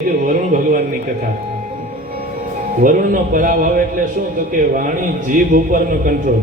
વરુણ ભગવાનની કથા. વરુણનો પરાભવ એટલે શું? તો કે વાણી જીભ ઉપરનો કંટ્રોલ.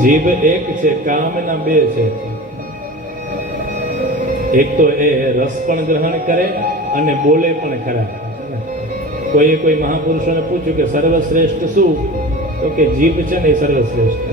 જીભ એક છે, કામના બે છે. એક તો એ રસ પણ ગ્રહણ કરે અને બોલે પણ ખરા. કોઈ મહાપુરુષોને પૂછ્યું કે સર્વશ્રેષ્ઠ શું? તો કે જીભ છે ને એ સર્વશ્રેષ્ઠ.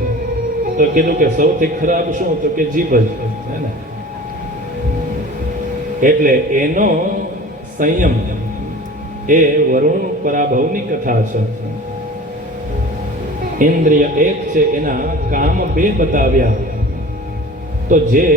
તો કીધું કે સૌથી ખરાબ શું? તો કે જીભ જ. એટલે એનો સંયમ એ વરુણ પરાભવની કથા છે. ઇન્દ્રિય એક છે, એના કામ બે બતાવ્યા. તો જે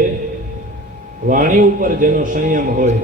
વાણી ઉપર જેનો સંયમ હોય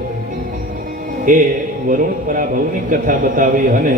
એ વરુણ પરાભવની કથા બતાવી. અને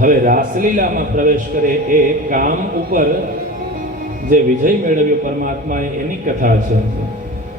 હવે રાસલીલામાં પ્રવેશ કરે એ કામ ઉપર જે વિજય મેળવ્યો પરમાત્માએ એની કથા છે.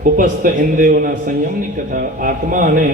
ઉપસ્થ ઇન્દ્રિયોના સંયમની કથા, આત્મા અને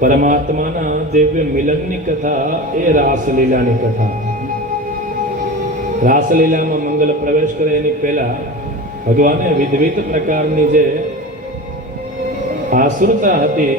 પરમાત્માના દિવ્ય મિલનની કથા એ રાસલીલાની કથા. રાસલીલામાં મંગલ પ્રવેશ કરે એની પહેલા ભગવાને વિવિધ પ્રકારની જે આસુરતા હતી,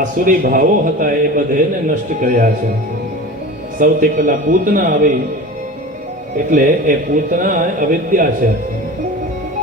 આસુરી ભાવો હતા, એ બધેને નષ્ટ કર્યા છે. સૌથી પહેલા પૂતના આવી, એટલે એ પૂતના અવિદ્યા છે.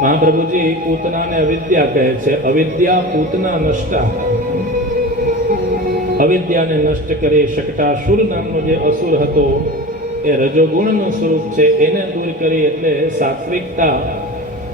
મહાપ્રભુજી પૂતનાને અવિદ્યા કહે છે. અવિદ્યા પૂતના નષ્ટા. અવિદ્યાને નષ્ટ કરી શકટાસુર નામનો જે અસુર હતો એ રજોગુણનું સ્વરૂપ છે, એને દૂર કરી એટલે સાત્વિકતા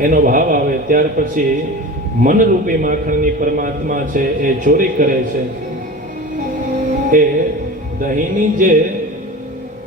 એનો ભાવ આવે. ત્યાર પછી મનરૂપી માખણની પરમાત્મા છે એ ચોરી કરે છે. એ દહીંની જે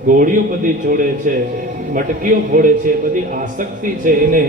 ગોળીઓ બધી છોડે છે, મટકીઓ ફોડે છે, બધી આસક્તિ છે એને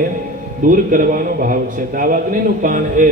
દૂર કરવાનો ભાવ છે. દાવાગ્નિનું પાન એ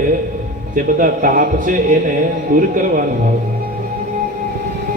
જે બધા તાપ છે એને દૂર કરવાનો ભાવ.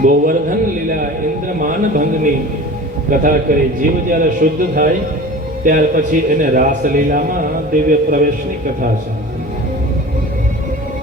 ગોવર્ધન લીલા ઇન્દ્રમાન ભંગની કથા કરી. જીવ જ્યારે શુદ્ધ થાય ત્યાર પછી એને રાસલીલામાં દિવ્ય પ્રવેશની કથા છે.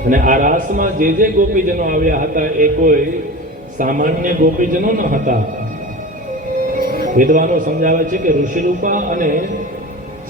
અને આ રાસમાં જે ગોપીજનો આવ્યા હતા એ કોઈ સામાન્ય ગોપીજનો ન હતા. વિદ્વાનો સમજાવે છે કે ઋષિરૂપા અને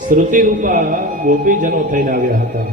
શ્રુતિરૂપા ગોપીજનો થઈને આવ્યા હતા.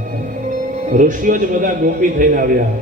ઋષિઓ જ બધા ગોપી થઈને આવ્યા,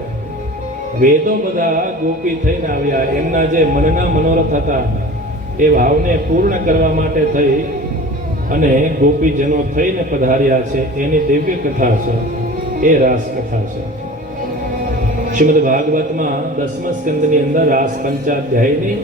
વેદો બધા ગોપી થઈને આવ્યા. એમના જે મનના મનોરથ હતા એ ભાવને પૂર્ણ કરવા માટે થઈ અને ગોપીજનો થઈને પધાર્યા છે. એની દિવ્ય કથા છે, એ રાસ કથા છે. શ્રીમદ ભાગવતમાં 10મા સ્કંદની અંદર રાસ પંચાધ્યાયની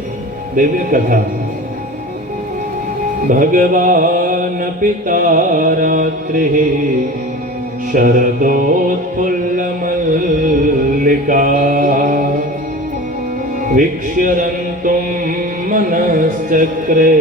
દિવ્ય કથા. ભગવાન પિતા રાત્રિ શરદોત્ફુલ્લમલ્લિકા વિક્ષ્યરન્તુમ મનશ્ચક્રે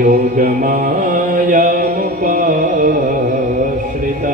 યોગમાયામુપાશ્રિતઃ.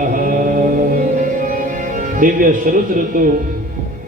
દિવ્ય શરદ ઋતુ,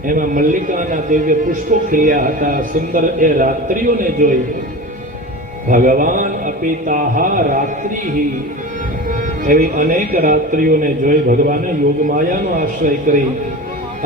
એમાં મલ્લિકાના દિવ્ય પુષ્પો ખીલ્યા હતા. સુંદર એ રાત્રિઓને જોઈ ભગવાન અપિતાહા રાત્રિ, એવી અનેક રાત્રિઓને જોઈ ભગવાને યોગમાયાનો આશ્રય કરી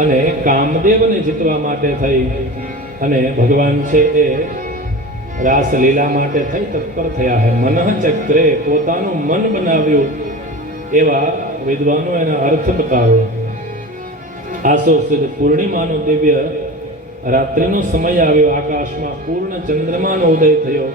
અને કામદેવને જીતવા માટે થઈ અને ભગવાન છે એ રાસલીલા માટે થઈ તત્પર થયા છે. મનઃચક્રે, પોતાનું મન બનાવ્યું, એવા વિદ્વાનો એના અર્થ બતાવ્યો. આસો સુદ પૂર્ણિમાનો દિવ્ય રાત્રિનો સમય આવ્યો. આકાશમાં પૂર્ણ ચંદ્રમાનો ઉદય થયો.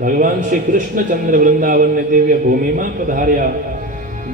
ભગવાન શ્રી કૃષ્ણચંદ્ર વૃંદાવનને દિવ્ય ભૂમિમાં પધાર્યા.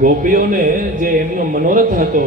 ગોપીઓને જે એમનો મનોરથ હતો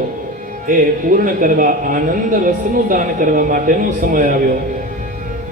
એ પૂર્ણ કરવા, આનંદ રસનું દાન કરવા માટેનો સમય આવ્યો.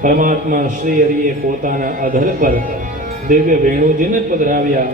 પરમાત્મા શ્રી હરિએ પોતાના અધર પર દિવ્ય વેણુજીને પધરાવ્યા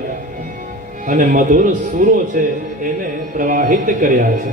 અને મધુર સુરો છે એને પ્રવાહિત કર્યા છે.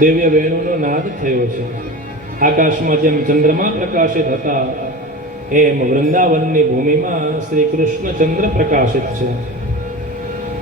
દિવ્ય વેણુનો નાદ થયો છે. આકાશમાં જેમ ચંદ્રમા પ્રકાશિત હતા એમ વૃંદાવનની ભૂમિમાં શ્રી કૃષ્ણચંદ્ર પ્રકાશિત છે.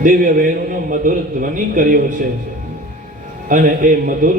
દિવ્ય વેણુનો મધુર ધ્વનિ કર્યો છે અને એ મધુર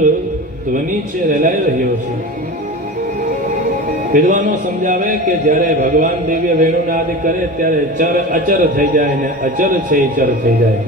ધ્વનિ છે રેલાઈ રહ્યો છે. વિદ્વાનો સમજાવે કે જ્યારે ભગવાન દિવ્ય વેણુનાદ કરે ત્યારે ચર અચર થઈ જાય ને અચર છે એ ચર થઈ જાય.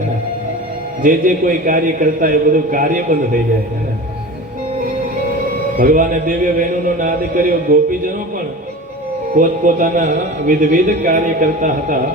જે કોઈ કાર્ય કરતા એ બધું કાર્ય બંધ થઈ જાય. ભગવાને દિવ્ય વેણુનો નાદ કર્યો. ગોપીજનો પણ પોતપોતાના વિવિધ કાર્ય કરતા હતા.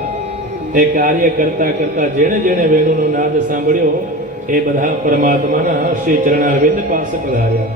એ કાર્ય કરતા કરતા જેણે વેણુનો નાદ સાંભળ્યો એ બધા પરમાત્માના શ્રી ચરણારવિંદ પાસે પધાર્યા.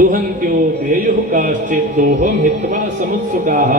दुहन्त्यो व्ययुः काश्चित् दोहं हित्वा समुत्सुकाः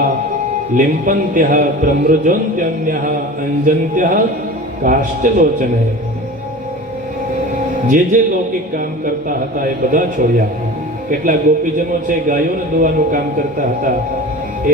लिम्पन्त्यः प्रमृजन्त्यन्यः अंजन्त्यः काष्ठलोचने। જે લૌકિક કામ કરતા હતા એ બધા છોડ્યા. કેટલાક ગોપીજનો છે ગાયોને દોવાનું કામ કરતા હતા,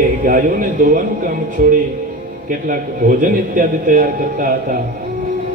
એ ગાયોને દોવાનું કામ છોડી કેટલાક ભોજન ઇત્યાદિ તૈયાર કરતા હતા,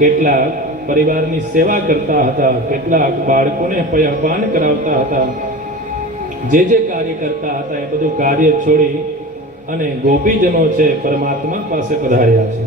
કેટલાક પરિવારની સેવા કરતા હતા, કેટલાક બાળકોને પયપાન કરાવતા હતા. જે કાર્ય કરતા હતા એ બધું કાર્ય છોડી અને ગોપીજનો છે પરમાત્મા પાસે પધાર્યા છે.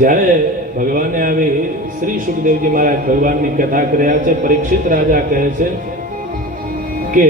જ્યારે ભગવાને આવી શ્રી સુખદેવજી મહારાજ ભગવાનની કથા કર્યા છે. પરીક્ષિત રાજા કહે છે કે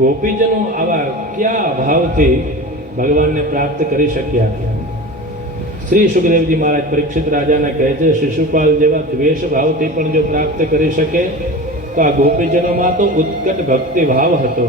ગોપીજનો આવા કયા ભાવથી ભગવાનને પ્રાપ્ત કરી શક્યા. શ્રી સુખદેવજી મહારાજ પરીક્ષિત રાજાને કહે છે, શિશુપાલ જેવા દ્વેષ ભાવથી પણ જો પ્રાપ્ત કરી શકે તો આ ગોપીજનોમાં તો ઉત્કટ ભક્તિ ભાવ હતો.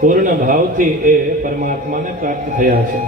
પૂર્ણ ભાવથી એ પરમાત્માને પ્રાપ્ત થયા છે.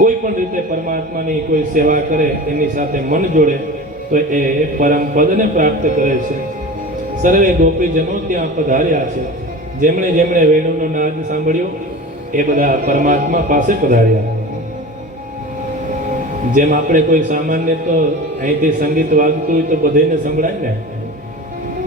કોઈ પણ રીતે પરમાત્માની કોઈ સેવા કરે, એની સાથે મન જોડે તો એ પરમ પદને પ્રાપ્ત કરે છે. સર્વે ગોપીજનો ત્યાં પધાર્યા છે. જેમણે જેમણે વેણુનો નાદ સાંભળ્યો એ બધા પરમાત્મા પાસે પધાર્યા. જેમ આપણે કોઈ સામાન્ય તો અહીંથી સંગીત વાગતું હોય તો બધાને સંભળાય ને,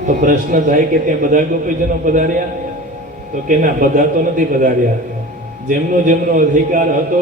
તો પ્રશ્ન થાય કે ત્યાં બધા ગોપીજનો પધાર્યા? તો કે ના, બધા તો નથી પધાર્યા. જેમનો જેમનો અધિકાર હતો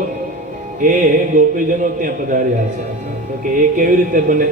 એ ગોપીજનો ત્યાં પધાર્યા છે. તો કે એ કેવી રીતે બને?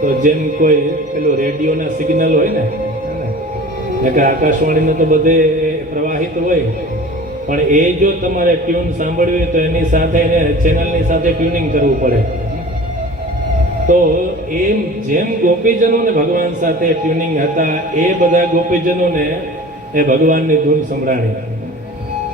તો જેમ કોઈ પેલું રેડિયોના સિગ્નલ હોય ને કે આકાશવાણીનો તો બધે પ્રવાહિત હોય, પણ એ જો તમારે ટ્યુન સાંભળવી હોય તો એની સાથે એને ચેનલની સાથે ટ્યુનિંગ કરવું પડે. તો એમ જેમ ગોપીજનોને ભગવાન સાથે ટ્યુનિંગ હતા, એ બધા ગોપીજનોને એ ભગવાનની ધૂન સંભળાણી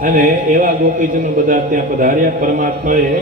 અને એવા ગોપીજનો બધા ત્યાં પધાર્યા. પરમાત્માએ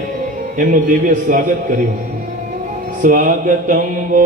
એમનું દિવ્ય સ્વાગત કર્યું. સ્વાગતમ વો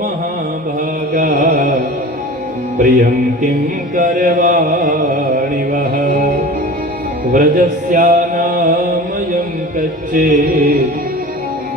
મહાભાગા પ્રિયમ કિમ કરવાણિ વહ વ્રજસ્યાનામયં કચ્ચિત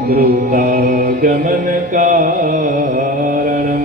બ્રૂતાગમન કારણમ.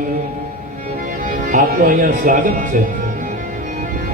આપનું અહીંયા સ્વાગત છે.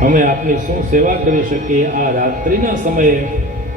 અમે આપની શું સેવા કરી શકીએ? આ રાત્રિના સમયે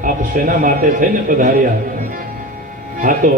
આપ શેના માટે થઈને પધાર્યા? આ તો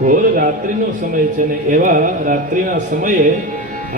ઘોર રાત્રિનો સમય છે ને એવા રાત્રિના સમયે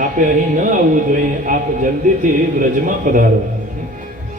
આપે અહીં ન આવવું જોઈએ. આપ જલ્દીથી વ્રજમાં પધારો.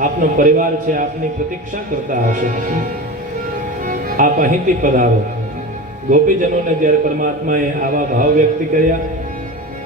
આપનો પરિવાર છે, આપની પ્રતીક્ષા કરતા હશે. આપ અહીંથી પધારો. ગોપીજનોને જ્યારે પરમાત્માએ આવા ભાવ વ્યક્ત કર્યા,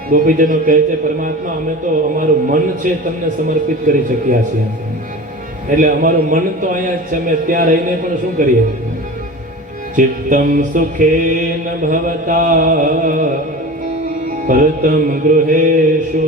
ગોપીજનો કહે છે, પરમાત્મા અમે તો અમારું મન છે તમને સમર્પિત કરી શક્યા છીએ. એટલે અમારું મન તો અહીંયા જ છે, અમે ત્યાં રહીને પણ શું કરીએ? ચિત્તમ સુખેન ભવતા પરતમ ગૃહેષુ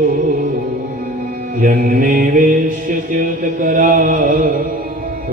યન્નિવેશ્ય ચિત્તકરા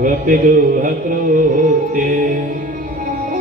વપી ગૃહકૃત્યે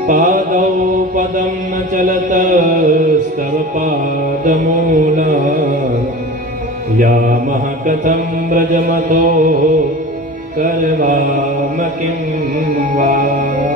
પાદૌ પદમ ચલતસ્તવ પાદમૂલા યામઃ કથમ વ્રજમતો કરવામ કિં વા.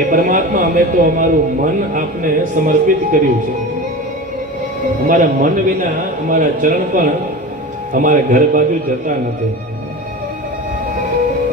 એ પરમાત્મા અમે તો અમારું મન આપને સમર્પિત કર્યું છે. અમારા મન વિના અમારા ચરણ પણ અમારા ઘર બાજુ જતા નથી.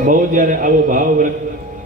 બહુ જ્યારે આવો ભાવ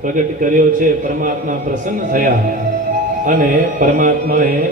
પ્રગટ કર્યો છે, પરમાત્મા પ્રસન્ન થયા અને પરમાત્માએ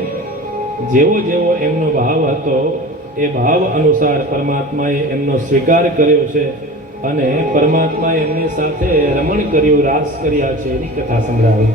જેવો જેવો એમનો ભાવ હતો એ ભાવ અનુસાર પરમાત્માએ એમનો સ્વીકાર કર્યો છે અને પરમાત્માએ એમની સાથે રમણ કર્યું, રાસ કર્યા છે. એની કથા સંભળાવી.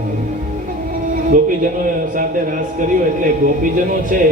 ગોપીજનો સાથે રાસ કર્યો એટલે ગોપીજનો છે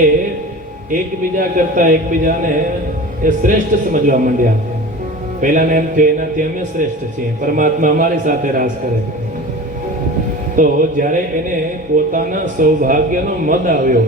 એ એકબીજા કરતા એકબીજાને એ શ્રેષ્ઠ સમજવા માંડ્યા. પહેલાને એમ થયું એનાથી અમે શ્રેષ્ઠ છીએ, પરમાત્મા અમારી સાથે રાસ કરે. તો જ્યારે એને પોતાના સૌભાગ્યનો મદ આવ્યો,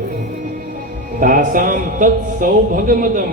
તાસામ તત્ સૌભગમદમ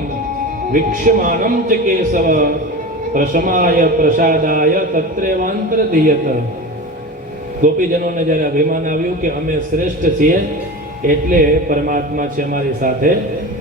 વિક્ષમાણમ ચ કેશવ પ્રશમાય પ્રસાદાય તત્રેવાંતર દીયત. ગોપીજનોને જ્યારે અભિમાન આવ્યું કે અમે શ્રેષ્ઠ છીએ એટલે પરમાત્મા છે અમારી સાથે,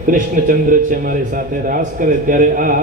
કૃષ્ણચંદ્ર છે અમારી સાથે રાસ કરે, ત્યારે આ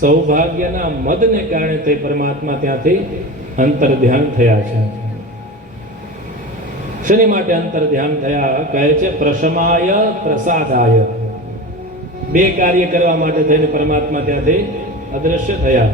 સૌભાગ્યના મદને કારણે તે પરમાત્મા ત્યાંથી અંતર ધ્યાન થયા છે. શેની માટે અંતર ધ્યાન થયા? કહે છે પ્રશમાય પ્રસાદાય. બે કાર્ય કરવા માટે થઈને પરમાત્મા ત્યાંથી અદ્રશ્ય થયા.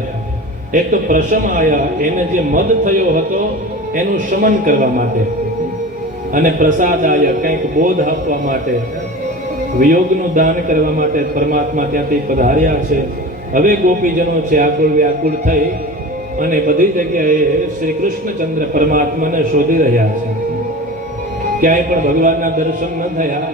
એક તો પ્રશમાય, એને જે મદ થયો હતો એનું શમન કરવા માટે, અને પ્રસાદાય, કંઈક બોધ આપવા માટે, વિયોગનું દાન કરવા માટે પરમાત્મા ત્યાંથી પધાર્યા છે. હવે ગોપીજનો છે આકુળ વ્યાકુળ થઈ અને બધી જગ્યાએ શ્રી કૃષ્ણચંદ્ર પરમાત્માને શોધી રહ્યા છે. ક્યાંય પણ ભગવાનના દર્શન ન થયા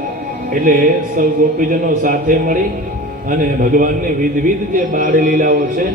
એટલે સૌ ગોપીજનો સાથે મળી અને ભગવાનની વિધવિધ જે બાળ લીલાઓ છે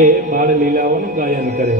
એ બાળ લીલાઓનું ગાયન કરે.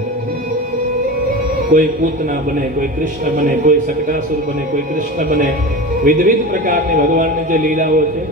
કોઈ પૂતના બને, કોઈ કૃષ્ણ બને, કોઈ શકટાસુર બને, કોઈ કૃષ્ણ બને. વિવિધ પ્રકારની ભગવાનની જે લીલાઓ છે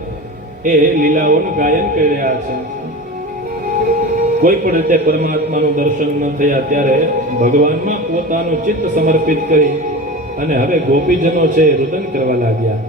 એ લીલાઓનું ગાયન કરી રહ્યા છે. કોઈ પણ રીતે પરમાત્માનું દર્શન ન થયા ત્યારે ભગવાનમાં પોતાનું ચિત્ત સમર્પિત કરી અને હવે ગોપીજનો છે રુદન કરવા લાગ્યા.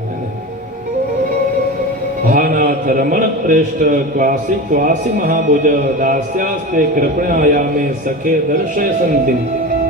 હાનાથ રમણ પ્રેષ્ઠ ક્વાસી ક્વાસી મહાભુજ દાસ્યાસ્તે કૃપણાયામે સખે દર્શય સંતિ.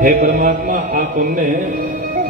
હે પરમાત્મા, આપ અમને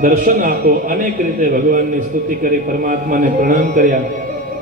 દર્શન આપો. અનેક રીતે ભગવાનની સ્તુતિ કરી, પરમાત્માને પ્રણામ કર્યા.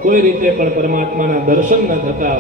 કોઈ રીતે પણ પરમાત્માના દર્શન ન થતા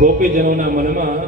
ગોપીજનોના મનમાં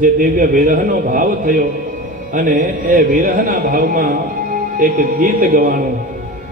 જે દિવ્ય વિરહનો ભાવ થયો અને એ વિરહના ભાવમાં એક ગીત ગવાણું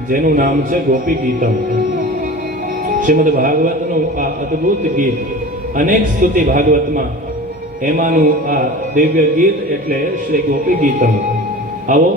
જેનું નામ છે ગોપી ગીતમ. શ્રીમદ ભાગવતનું આ અદ્ભુત ગીત, અનેક સ્તુતિ ભાગવતમાં, એમાંનું આ દિવ્ય ગીત એટલે શ્રી ગોપી ગીતમ. આવો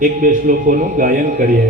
એક બે શ્લોકોનું ગાયન કરીએ.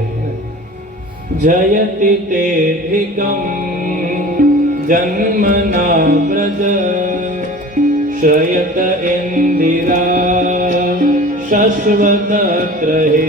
જયતિ તેધિકમ જન્મના વ્રજ શયત ઇન્દિરા શશ્વતત્રહે.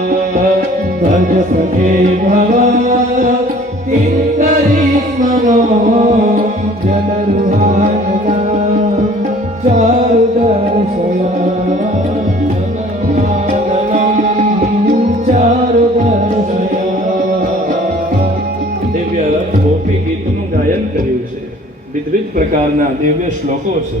વિવિધ પ્રકારના દિવ્ય શ્લોકો છે.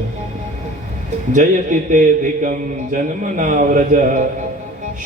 જયતિ તે ધિકમ જન્મના વ્રજ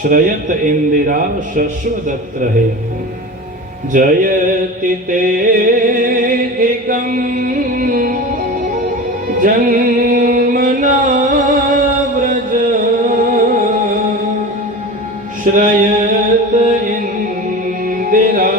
શ્રયત ઇન્દિરા શશ્વદત્રહે. જયતિ તે ધિકમ જન્મના વ્રજ શ્રયત इंदिरा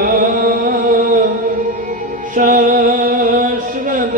शाश्वत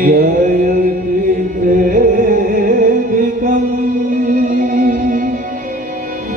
जयति त्रेधिकं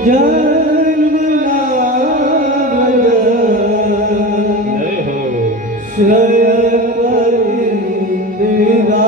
जन्मनाभय श्रयत इंदिरा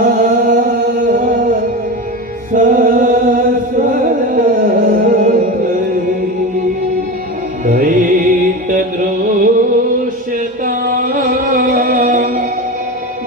दयितदृश्यता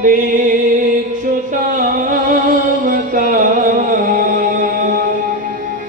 दीक्षुतावका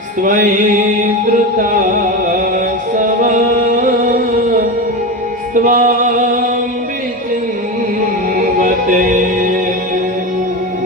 स्त्वयिद्रुता सवा स्त्वां विचिन्वते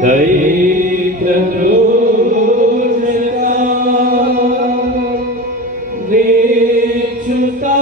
दयितदृश्यता दीक्षुता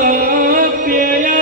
विषजलाप्यया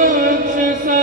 व्यालराक्षसा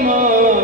वरश्मारुता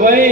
वैद्युतानला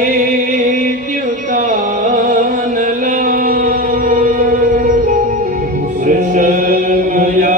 सृषमया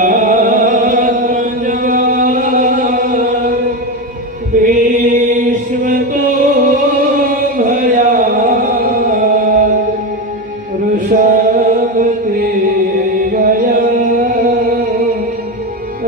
विश्वतो भया वृषभते गया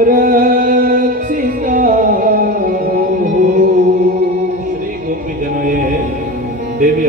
रक्षिता श्री गोपीजनोए दिव्य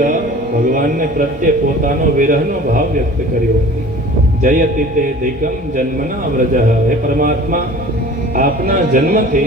भगवान ने प्रत्ये પોતાનો વિરહનો ભાવ વ્યક્ત કર્યો જયતિ તે દિકમ જન્મના વ્રજ હે પરમાત્મા આપના જન્મથી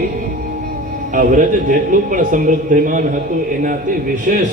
આ વ્રજ જેટલું પણ સમૃદ્ધિમાન હતું એનાથી વિશેષ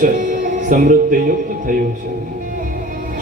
સમૃદ્ધિયુક્ત થયું છે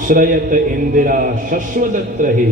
श्रयत इंदिरा शश्वदत्त रही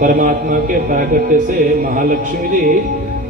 परमात्मा के प्राकट्य से महालक्ष्मी जी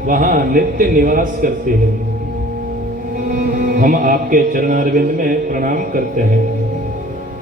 वहाँ नित्य निवास करती है। हम आपके चरणारविंद में प्रणाम करते हैं।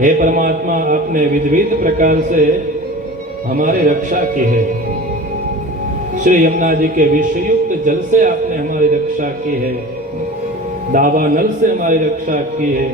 हे परमात्मा आपने विविध प्रकार से हमारी रक्षा की है। श्री यमुना जी के विषयुक्त जल से आपने हमारी रक्षा की है, दावा नल से हमारी रक्षा की है,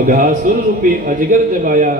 अघासुर रूपी अजगर जब आया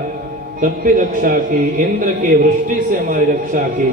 तब भी रक्षा की, इंद्र के वृष्टि से हमारी रक्षा की,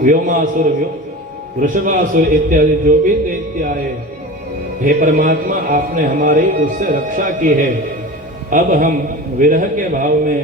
व्योमासुर वृषभासुर इत्यादि जो भी दैत्य आए, हे परमात्मा आपने हमारी उससे रक्षा की है। अब हम विरह के भाव में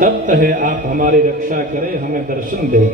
तप्त है, आप हमारी रक्षा करें, हमें दर्शन दे।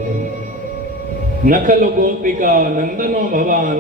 नखल गोपिका नंदनो भवान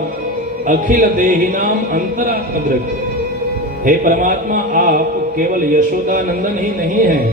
अखिल देहिनाम अंतरात्मदृक्। हे परमात्मा आप केवल यशोदा नंदन ही नहीं हैं,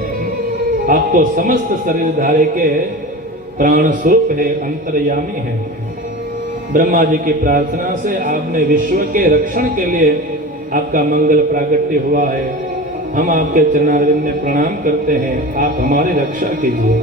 आप तो समस्त शरीर धारे के प्राण स्वरूप है, अंतर्यामी हैं। ब्रह्मा जी की प्रार्थना से आपने विश्व के रक्षण के लिए आपका मंगल प्रागट्य हुआ है। हम आपके चरणारविंद में प्रणाम करते हैं, आप हमारी रक्षा कीजिए।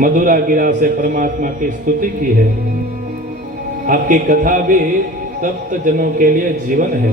मधुरा गिरा से परमात्मा की स्तुति की है। आपकी कथा भी तप्त जनों के लिए जीवन है।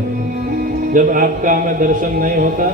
जब आपका हमें दर्शन नहीं होता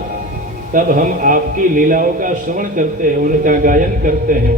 तब हम आपकी लीलाओं का श्रवण करते हैं, उनका गायन करते हैं।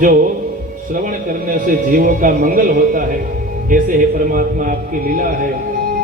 जो श्रवण करने से जीवों का मंगल होता है, ऐसे ही परमात्मा आपकी लीला है।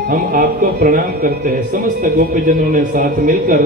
हम आपको प्रणाम करते हैं। समस्त गोपीजनों ने साथ मिलकर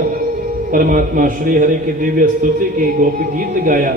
परमात्मा श्री हरि की दिव्य स्तुति की, गोपी गीत गाया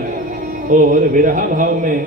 और विरह भाव में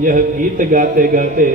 यह गीत गाते गाते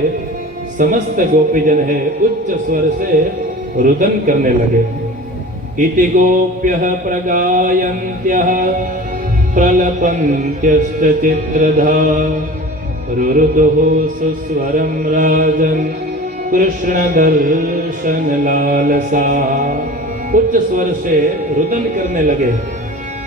समस्त गोपीजन है उच्च स्वर से रुदन करने लगे। इति गोप्यः प्रगायन्त्यः प्रलपन्त्यश्च चित्रधा रुरुदुः सुस्वरं राजन् कृष्ण दर्शन लालसा। उच्च स्वर से रुदन करने लगे,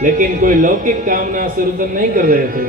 लेकिन कोई लौकिक कामना से रुदन नहीं कर रहे थे,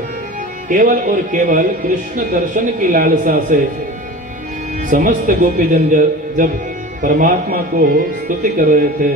केवल और केवल कृष्ण दर्शन की लालसा से। समस्त गोपीजन जब परमात्मा को स्तुति कर रहे थे,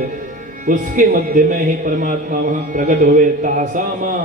उसके मध्य में ही परमात्मा वहां प्रकट हुए। तासामा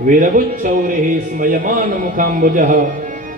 वीरभुच्छौरिः स्मयमान मुखाम्बुजः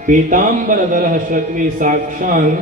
पीताम्बरधरः शक्वी साक्षान्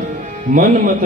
मन मथ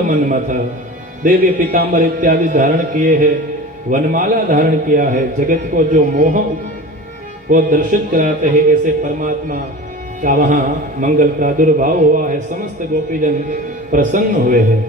दिव्य पीताम्बर इत्यादि धारण किए हैं, वनमाला धारण किया है, जगत को जो मोह को दर्शित कराते हैं, ऐसे परमात्मा का वहाँ मंगल प्रादुर्भाव हुआ है। समस्त गोपीजन प्रसन्न हुए हैं।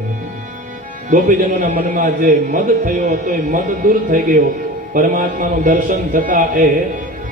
ગોપીજનોના મનમાં જે મદ થયો હતો એ મદ દૂર થઈ ગયો. પરમાત્માનું દર્શન થતા એ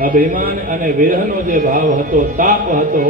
અભિમાન અને વિરહનો જે ભાવ હતો, તાપ હતો,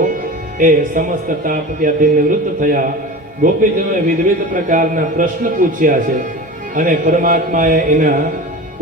એ સમસ્ત તાપ ત્યાંથી નિવૃત્ત થયા. ગોપીજનોએ વિવિધ પ્રકારના પ્રશ્ન પૂછ્યા છે અને પરમાત્માએ એના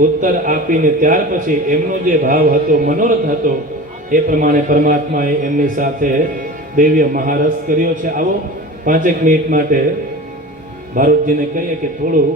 ઉત્તર આપીને ત્યાર પછી એમનો જે ભાવ હતો, મનોરથ હતો, એ પ્રમાણે પરમાત્માએ એમની સાથે દિવ્ય મહારસ કર્યો છે. આવો 5 મિનિટ માટે ભારતજીને કહીએ કે થોડું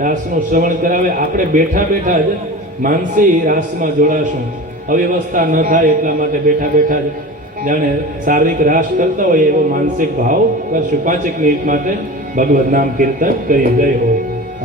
રાસનું શ્રવણ કરાવે. આપણે બેઠા બેઠા જ માનસી રાસમાં જોડાશું. અવ્યવસ્થા ન થાય એટલા માટે બેઠા બેઠા જ જાણે શારીરિક રાસ કરતા હોય એવો માનસિક ભાવ કરશું. 5 મિનિટ માટે ભગવદ નામ કીર્તન કરી. જય હો.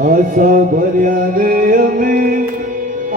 આશા ભર્યા રે અમે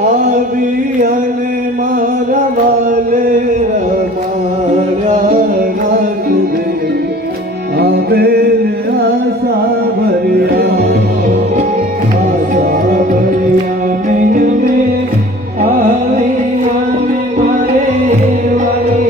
આવી અને મારા વાલે રમાયા રાત દે આવે આશા ભર્યા મેં અમે આવી અને મારે વાલે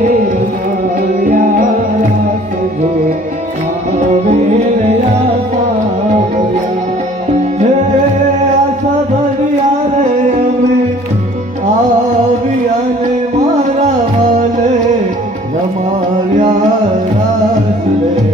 રમાયા રાત દે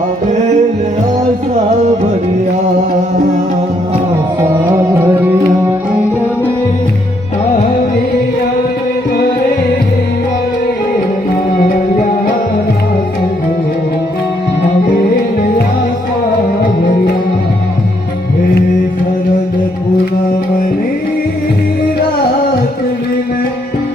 આવે આશા ભર્યા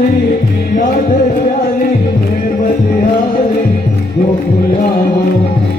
प्यारी याद प्यारी मैं बलिहारी गोकुल आवो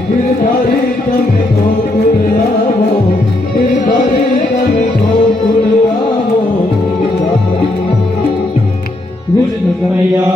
गिरधारी तमे गोकुल आवो गिरधारी तमे गोकुल आवो कृष्ण कन्हैया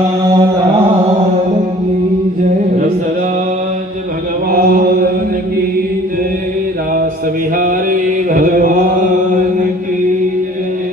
की जय रसराज भगवान की जय रास विहारी भगवान की जय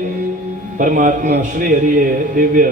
પરમાત્મા શ્રી હરિએ દિવ્ય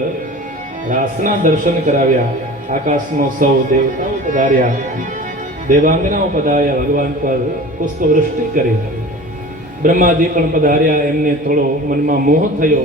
રાસના દર્શન કરાવ્યા આકાશમાં સૌ દેવતાઓ પધાર્યા દેવાંગનાઓ પધાર્યા ભગવાન પર પુષ્પવૃષ્ટિ કરી બ્રહ્માજી પણ પધાર્યા એમને થોડો મનમાં મોહ થયો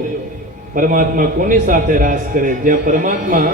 પરમાત્મા કોની સાથે રાસ કરે જ્યાં પરમાત્મા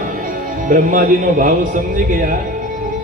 બ્રહ્માજીનો ભાવ સમજી ગયા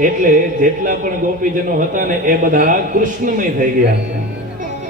એટલે જેટલા પણ ગોપીજનો હતા ને એ બધા કૃષ્ણમય થઈ ગયા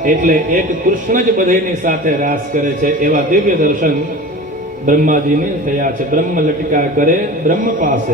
એટલે એક કૃષ્ણ જ બધાની સાથે રાસ કરે છે એવા દિવ્ય દર્શન બ્રહ્માજીને થયા છે બ્રહ્મ લટકા કરે બ્રહ્મ પાસે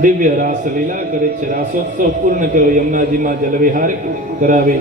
દિવ્ય રાસ લીલા કરી છે રાસોત્સવ પૂર્ણ કર્યો યમુનાજીમાં જલવિહાર કરાવી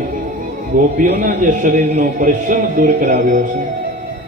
ગોપીઓના જે શરીરનો પરિશ્રમ દૂર કરાવ્યો છે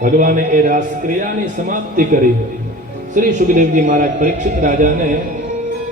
ભગવાને એ રાસક્રિયાની સમાપ્તિ કરી શ્રી સુખદેવજી મહારાજ પરીક્ષિત રાજાને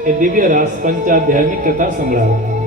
એ દિવ્ય રાસ પંચાધ્યાયની કથા સંભળાવી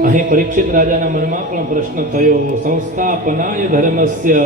અહીં પરીક્ષિત રાજાના મનમાં પણ પ્રશ્ન થયો સંસ્થાપનાય ધર્મસ્ય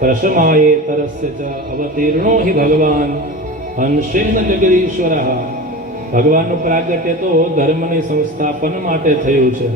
પ્રશમાય તરસ્ય ચ અવતીર્ણો હિ ભગવાન હંસેન જગદીશ્વર ભગવાનનું પ્રાગટ્ય તો ધર્મની સંસ્થાપન માટે થયું છે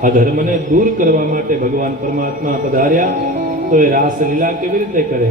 આ ધર્મને દૂર કરવા માટે ભગવાન પરમાત્મા પધાર્યા તો એ રાસલીલા કેવી રીતે કરે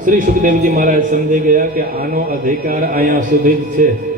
શ્રી સુખદેવજી મહારાજ સમજી ગયા કે આનો અધિકાર અહીંયા સુધી જ છે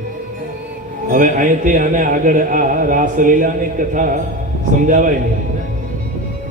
હવે અહીંથી આને આગળ આ રાસલીલાની કથા સમજાવાય નહીં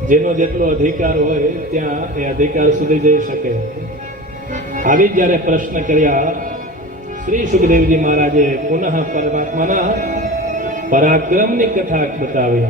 જેનો જેટલો અધિકાર હોય ત્યાં એ અધિકાર સુધી જઈ શકે આવી જ્યારે પ્રશ્ન કર્યા શ્રી સુખદેવજી મહારાજે પુનઃ પરમાત્માના પરાક્રમની કથા બતાવી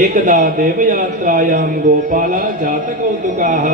એકદા દેવયાત્રાયામ ગોપાલા જાત કૌતુકાહ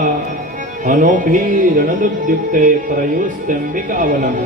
અનોભી રણદુદ્યુક્તે પ્રયુસ્તંબિકાવનમ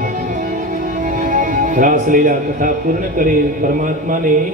રાસલીલા કથા પૂર્ણ કરી પરમાત્માની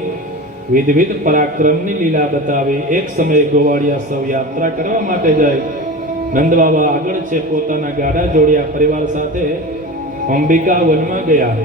વિધવિધ પરાક્રમની લીલા બતાવી એક સમયે ગોવાળિયા સૌ યાત્રા કરવા માટે જાય નંદબાબા આગળ છે પોતાના ગાડા જોડ્યા પરિવાર સાથે અંબિકા વનમાં ગયા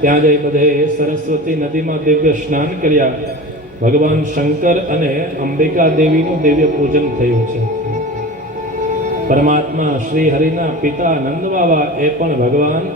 ત્યાં જઈ બધે સરસ્વતી નદીમાં દિવ્ય સ્નાન કર્યા ભગવાન શંકર અને અંબિકા દેવીનું દિવ્ય પૂજન થયું છે પરમાત્મા શ્રી હરિના પિતા નંદબાબા એ પણ ભગવાન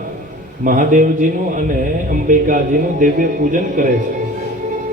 મહાદેવજીનું અને અંબિકાજીનું દિવ્ય પૂજન કરે છે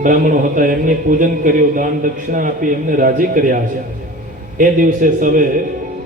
બ્રાહ્મણો હતા એમને પૂજન કર્યું દાન દક્ષિણા આપી એમને રાજી કર્યા છે એ દિવસે સવે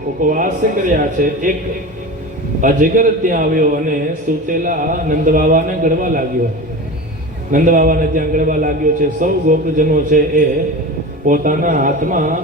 ઉપવાસ કર્યા છે એક અજગર ત્યાં આવ્યો અને સૂતેલા નંદબાબાને ગળવા લાગ્યો નંદબાબાને ત્યાં ગળવા લાગ્યો છે સૌ ગોપજનો છે એ પોતાના હાથમાં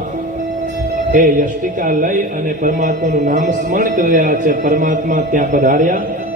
એ યષ્ટિકા લઈ અને પરમાત્માનું નામ સ્મરણ કરી રહ્યા છે પરમાત્મા ત્યાં પધાર્યા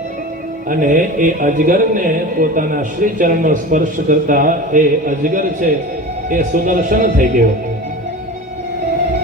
અને એ અજગરને પોતાના શ્રી ચરણનો સ્પર્શ કરતા એ અજગર છે એ સુદર્શન થઈ ગયો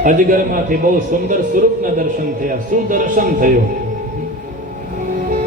અજગરમાંથી બહુ સુંદર સ્વરૂપના દર્શન થયા સુદર્શન થયો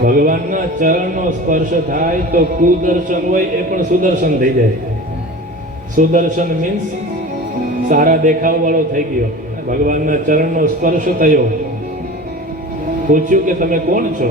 ભગવાનના ચરણનો સ્પર્શ થાય તો કુદર્શન હોય એ પણ સુદર્શન થઈ જાય સુદર્શન મીન્સ સારા દેખાવ વાળો થઈ ગયો ભગવાનના ચરણનો સ્પર્શ થયો પૂછ્યું કે તમે કોણ છો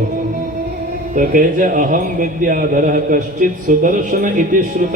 તો કહે છે અહમ વિદ્યાધર કશ્ચિત સુદર્શન ઇતિ શ્રુતઃ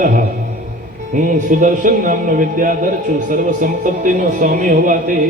હું સુદર્શન નામનો વિદ્યાધર છું સર્વ સંપત્તિનો સ્વામી હોવાથી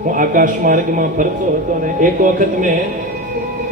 હું આકાશ માર્ગમાં ફરતો હતો અને એક વખત મેં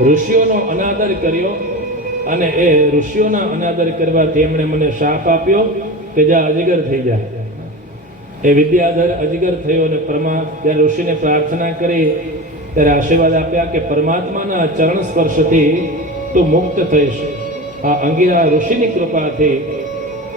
ઋષિઓનો અનાદર કર્યો અને એ ઋષિઓના અનાદર કરવાથી એમણે મને શાપ આપ્યો કે જા અજગર થઈ જાય એ વિદ્યાધર અજગર થયો અને ત્યારે ઋષિને પ્રાર્થના કરી ત્યારે આશીર્વાદ આપ્યા કે પરમાત્માના ચરણ સ્પર્શથી તું મુક્ત થઈશ આ અંગીરા ઋષિની કૃપાથી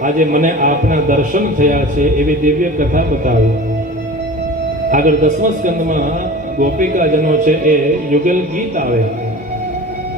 આજે મને આપના દર્શન થયા છે એવી દિવ્ય કથા બતાવી આગળ 10મા સ્કંદમાં ગોપિકાજનો છે એ યુગલ ગીત આવે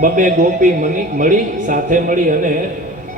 બબે ગોપી મળી સાથે મળી અને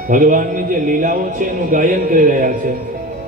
ભગવાનની જે લીલાઓ છે એનું ગાયન કરી રહ્યા છે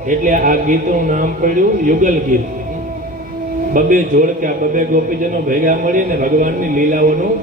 એટલે આ ગીતનું નામ પડ્યું યુગલ ગીત બબે જોડકા બબે ગોપીજનો ભેગા મળી અને ભગવાનની લીલાઓનું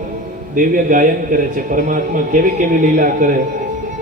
દિવ્ય ગાયન કરે છે પરમાત્મા કેવી કેવી લીલા કરે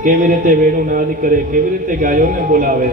કેવી રીતે વેણુ નાદ કરે કેવી રીતે ગાયોને બોલાવે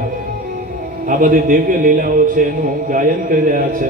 આ બધી દિવ્ય લીલાઓ છે એનું ગાયન કરી રહ્યા છે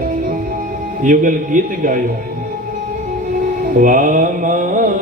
યુગલ ગીત ગાયો વામા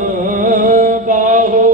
બાહો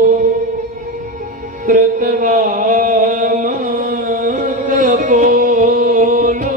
કૃતવામા કપોલો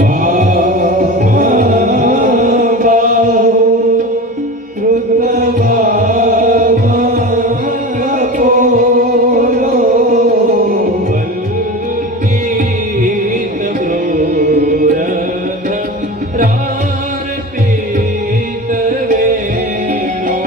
વામા બાહુ કૃતવામા કપોલો વલ્કિત બ્રોરધ રાર્પિત વેણો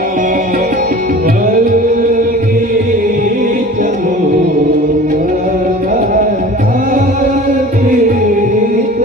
વલ્કિત મોરધાર્પિત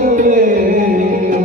વેણુ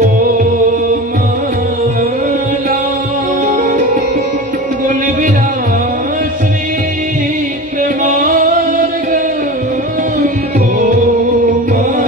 કોમલા ગુલવિલાશ્રિત માર્ગમ કોમલા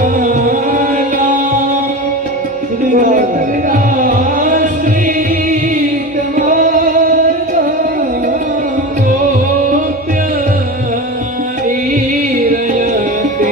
શ્રીવાસવિલાશ્રિત માર્ગમ ગોપ્ય ઈરયતિ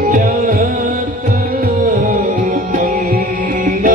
યતમુકુંદ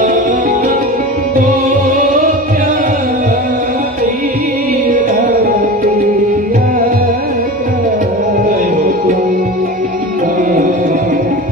ગોપ્ય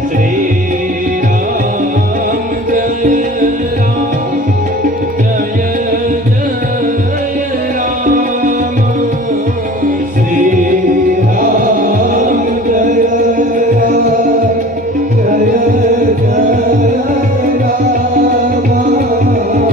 શ્રી રામ જય રામ જય જય રામ શ્રી રામ જય રામ જય જય રામ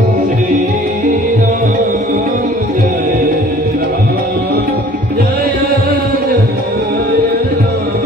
શ્રી રામ જય રામ જય જય રામ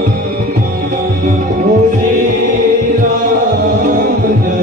ઓ શ્રી રામ જય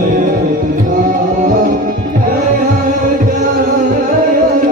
રામ જય જય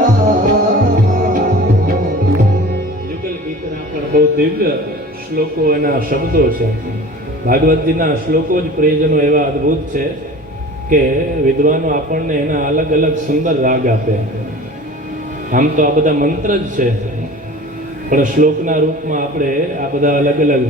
રામ યુગલ ગીતના પણ બહુ દિવ્ય શ્લોકો એના શબ્દો છે. ભાગવતજીના શ્લોકો જ પ્રિયજનો એવા અદ્ભુત છે કે વિદ્વાનો આપણને એના અલગ અલગ સુંદર રાગ આપે. આમ તો આ બધા મંત્ર જ છે, પણ શ્લોકના રૂપમાં આપણે આ બધા અલગ અલગ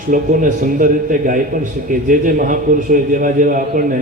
શ્લોકોને સુંદર રીતે ગાઈ પણ શકીએ. જે મહાપુરુષોએ જેવા જેવા આપણને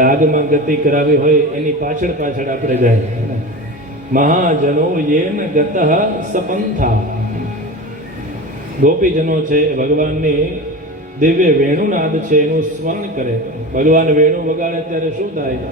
રાગમાં ગતિ કરાવી હોય એની પાછળ પાછળ આપણે જાય. મહાજનો યેન ગતઃ સપંથા. ગોપીજનો છે એ ભગવાનની દિવ્ય વેણુનાદ છે એનું સ્મરણ કરે. ભગવાન વેણુ વગાડે ત્યારે શું થાય?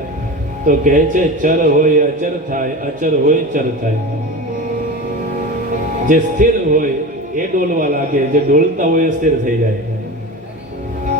તો કહે છે ચર હોય અચર થાય, અચર હોય ચર થાય. જે સ્થિર હોય એ ડોલવા લાગે, જે ડોલતા હોય એ સ્થિર થઈ જાય.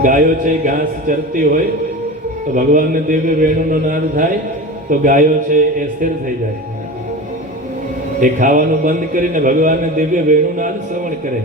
ગાયો છે ઘાસ ચરતી હોય તો ભગવાનને દિવ્ય વેણુનો નાદ થાય તો ગાયો છે એ સ્થિર થઈ જાય. એ ખાવાનું બંધ કરીને ભગવાનને દિવ્ય વેણુનાદ શ્રવણ કરે.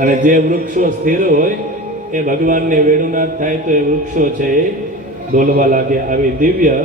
અને જે વૃક્ષો સ્થિર હોય એ ભગવાનને વેણુનાદ થાય તો એ વૃક્ષો છે એ ડોલવા લાગે. આવી દિવ્ય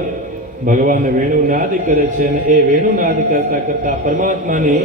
ભગવાન વેણુનાદ કરે છે અને એ વેણુનાદ કરતા કરતા પરમાત્માની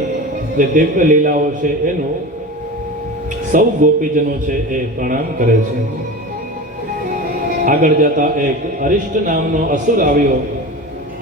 જે દિવ્ય લીલાઓ છે એનું સૌ ગોપીજનો છે એ પ્રણામ કરે છે. આગળ જતા એક અરિષ્ટ નામનો અસુર આવ્યો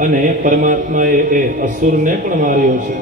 અને પરમાત્માએ એ અસુરને પણ માર્યો છે.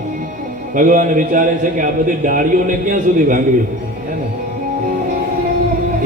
ભગવાન વિચારે છે કે આ બધી ડાળીઓને ક્યાં સુધી ભાંગવી, હે ને?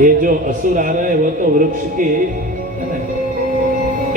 એ જો અસુર આ રહે वो तो वृक्ष की,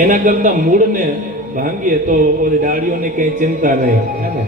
એના કરતા મૂળને ભાંગીએ તો ઓલી ડાળીઓની કઈ ચિંતા નહીં, હે ને?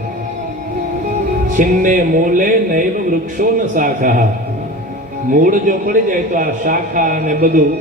છિન્ને મૂલે નૈવ વૃક્ષો ન શાખા. મૂળ જો પડી જાય તો આ શાખા અને બધું.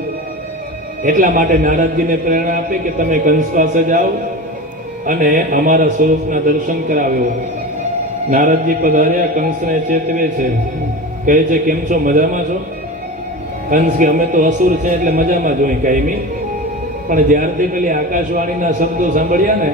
એટલા માટે નારદજીને પ્રેરણા આપી કે તમે કંસ પાસે જાઓ અને અમારા સ્વરૂપના દર્શન કરાવ્યો. નારદજી પધાર્યા, કંસને ચેતવે છે, કહે છે કેમ છો, મજામાં છો? કંસ કે અમે તો અસુર છે એટલે મજામાં જ હોય કાયમી, પણ જ્યારથી પેલી આકાશવાણીના શબ્દો સાંભળ્યા ને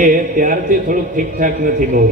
એ ત્યારથી થોડુંક ઠીકઠાક નથી બહુ.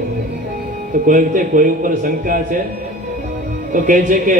તો કોઈ ઉપર શંકા છે? તો કહે છે કે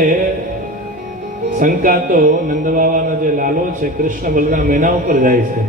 શંકા તો નંદબાવાનો જે લાલો છે કૃષ્ણ બલરામ એના ઉપર જાય છે.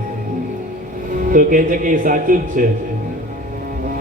તો કહે છે કે એ સાચું જ છે.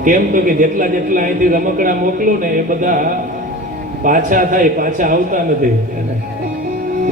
કેમ? તો કે જેટલા જેટલા અહીંથી રમકડા મોકલું ને એ બધા પાછા થાય, પાછા આવતા નથી.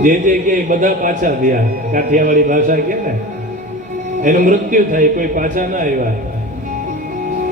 જે કે એ બધા પાછા થયા, કાઠિયાવાડી ભાષા કે ને, એનું મૃત્યુ થાય, કોઈ પાછા ના આવ્યા.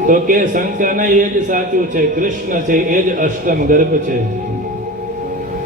તો કે શંકા નહીં, એ જ સાચું છે, કૃષ્ણ છે એ જ અષ્ટમ ગર્ભ છે.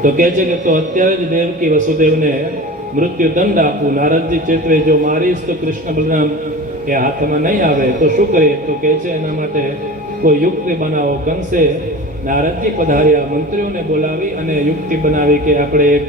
તો કહે છે કે તો અત્યારે જ દેવકી વસુદેવને મૃત્યુ દંડ આપું. નારદજી ચેતવે, જો મારીશ તો કૃષ્ણ બલરામ એ હાથમાં નહીં આવે તો શું કરીએ? તો કહે છે એના માટે કોઈ યુક્તિ બનાવો. કંસે નારદજી પધાર્યા, મંત્રીઓને બોલાવી અને યુક્તિ બનાવી કે આપણે એક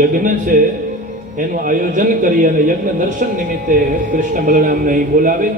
યજ્ઞ છે એનું આયોજન કરી અને યજ્ઞ દર્શન નિમિત્તે કૃષ્ણ બલરામને અહીં બોલાવી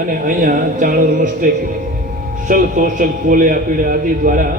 અને અહીંયા ચાણુર મુષ્ટિક શલ તોષક કોલિયા પીડા આદિ દ્વારા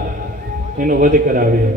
એનો વધ કરાવ્યો.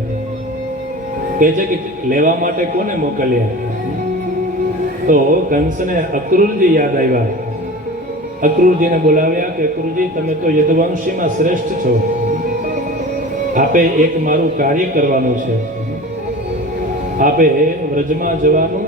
કહે છે કે લેવા માટે કોને મોકલ્યા? તો કંસને અક્રૂરજી યાદ આવ્યા. અક્રૂરજીને બોલાવ્યા કે અક્રૂરજી, તમે તો યદુવંશીમાં શ્રેષ્ઠ છો, આપે એક મારું કાર્ય કરવાનું છે. આપે વ્રજમાં જવાનું,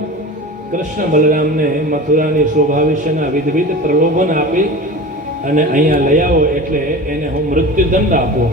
કૃષ્ણ બલરામને મથુરાની શોભા વિશેના વિવિધ પ્રલોભન આપી અને અહીંયા લઈ આવો, એટલે એને હું મૃત્યુદંડ આપું.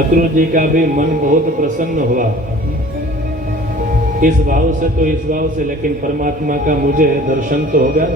अक्रूर जी का भी मन बहुत प्रसन्न हुआ. इस भाव से तो इस भाव से, लेकिन परमात्मा का मुझे दर्शन तो होगा.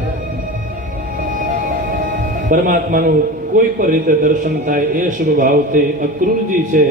પરમાત્માનું કોઈ પણ રીતે દર્શન થાય એ શુભ ભાવથી અક્રૂરજી છે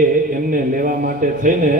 એ એમને લેવા માટે થઈને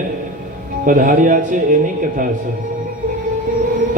પધાર્યા છે. એની કથા છે.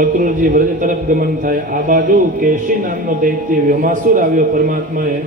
અક્રૂરજી વ્રજ તરફ ગમન થાય. આ બાજુ કેશી નામનો દૈત્ય વ્યોમાસુર આવ્યો. પરમાત્માએ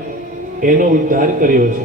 એનો ઉદ્ધાર કર્યો છે.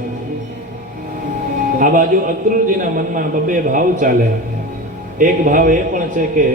આ બાજુ અક્રૂરજીના મનમાં બબે ભાવ ચાલે. એક ભાવ એ પણ છે કે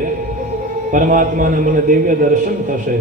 પરમાત્માના મને દિવ્ય દર્શન થશે.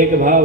એક ભાવ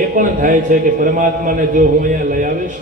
એ પણ થાય છે કે પરમાત્માને જો હું અહીંયા લઈ આવીશ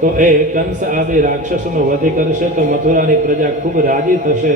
તો એ કંસ આદિ રાક્ષસોનો વધ કરશે તો મથુરાની પ્રજા ખૂબ રાજી થશે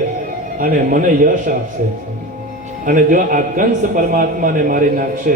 અને મને યશ આપશે. અને જો આ કંસ પરમાત્માને મારી નાખશે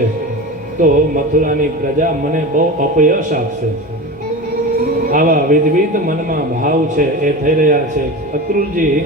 તો મથુરાની પ્રજા મને બહુ અપયશ આપશે. આવા વિવિધ મનમાં ભાવ છે એ થઈ રહ્યા છે. અક્રૂરજી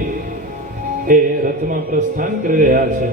એ રથમાં પ્રસ્થાન કરી રહ્યા છે.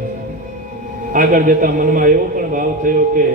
આગળ જતા મનમાં એવો પણ ભાવ થયો કે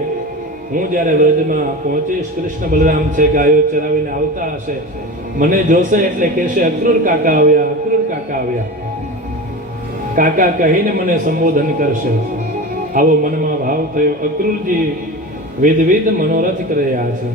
હું જ્યારે વ્રજમાં પહોંચીશ, કૃષ્ણ બલરામ છે ગાયો ચરાવીને આવતા હશે, મને જોશે એટલે કહેશે અક્રૂર કાકા આવ્યા, અક્રૂર કાકા આવ્યા. કાકા કહીને મને સંબોધન કરશે. આવો મનમાં ભાવ થયો. અક્રૂરજી વિવિધ મનોરથ કરી રહ્યા છે.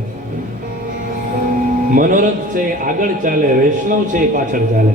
મનોરથ છે એ આગળ ચાલે, વૈષ્ણવ છે એ પાછળ ચાલે.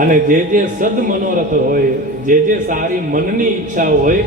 અને જે સદ મનોરથ હોય, જે સારી મનની ઈચ્છા હોય,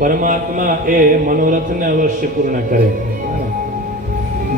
પરમાત્મા એ મનોરથને અવશ્ય પૂર્ણ કરે.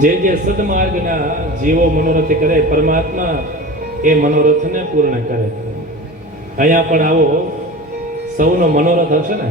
જે સદમાર્ગના જીવો મનોરથ કરે, પરમાત્મા એ મનોરથને પૂર્ણ કરે. અહીંયા પણ આવો સૌનો મનોરથ હશે ને.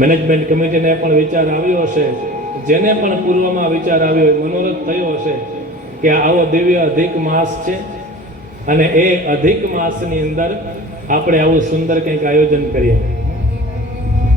મેનેજમેન્ટ કમિટીને પણ વિચાર આવ્યો હશે, જેને પણ પૂર્વમાં વિચાર આવ્યો હોય, મનોરથ થયો હશે કે આવો દિવ્ય અધિક માસ છે અને એ અધિક માસની અંદર આપણે આવું સુંદર કંઈક આયોજન કરીએ.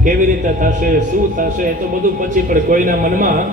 કેવી રીતે થશે, શું થશે એ તો બધું પછી, પણ કોઈના મનમાં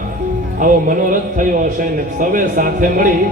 આવો મનોરથ થયો હશે ને સૌએ સાથે મળી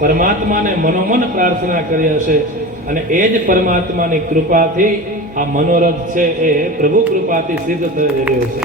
પરમાત્માને મનોમન પ્રાર્થના કરી હશે અને એ જ પરમાત્માની કૃપાથી આ મનોરથ છે એ પ્રભુ કૃપાથી સિદ્ધ થઈ રહ્યો છે.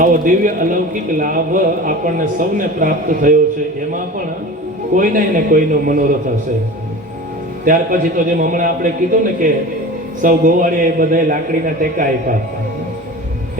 આવો દિવ્ય અલૌકિક લાભ આપણને સૌને પ્રાપ્ત થયો છે. એમાં પણ કોઈને ને કોઈનો મનોરથ હશે. ત્યાર પછી તો જેમ હમણાં આપણે કીધું ને કે સૌ ગોવાળીએ બધાએ લાકડીના ટેકા આપ્યા,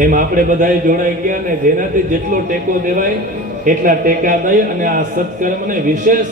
એમ આપણે બધાએ જોડાઈ ગયા ને જેનાથી જેટલો ટેકો દેવાય એટલા ટેકા દઈ અને આ સત્કર્મને વિશેષ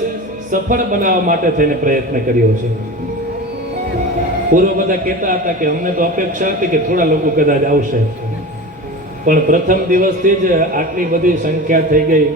સફળ બનાવવા માટે થઈને પ્રયત્ન કર્યો છે. પૂર્વ બધા કહેતા હતા કે અમને તો અપેક્ષા હતી કે થોડા લોકો કદાચ આવશે, પણ પ્રથમ દિવસથી જ આટલી બધી સંખ્યા થઈ ગઈ.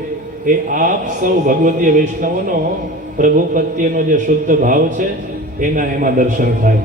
એ આપ સૌ ભગવતીય વૈષ્ણવોનો પ્રભુ પ્રત્યેનો જે શુદ્ધ ભાવ છે એમાં દર્શન થાય.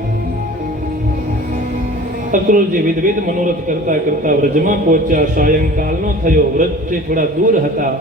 અક્રૂરજી વિવિધ મનોરથ કરતા કરતા વ્રજમાં પહોંચ્યા. સાયંકાલનો થયો. વ્રજથી થોડા દૂર હતા.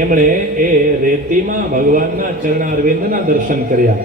એમણે એ રેતીમાં ભગવાનના ચરણારવિંદના દર્શન કર્યા.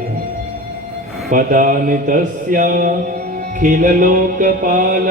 પદાનિ તસ્યા ખિલ લોકપાલ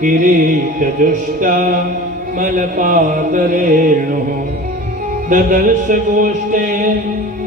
કિરીટ જુષ્ટા મલપાદરેણુ દદર્શ ગોષ્ઠે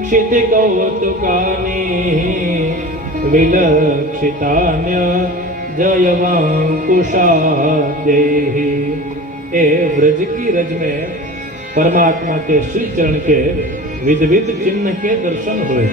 ક્ષિતિ કૌતુકાની વિલક્ષિતાન્ય जयवांकुशादेहि। ए व्रज की रज में परमात्मा के श्री चरण के विविध चिन्ह के दर्शन हुए।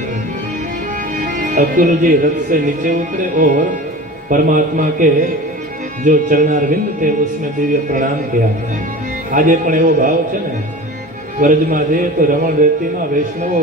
अक्रूर जी रथ से नीचे उतरे और परमात्मा के जो चरणारविंद थे उसमें दिव्य प्रणाम किया। आजे पण एवो भाव छे ने, व्रज में जे तो रमण रेती में वैष्णवो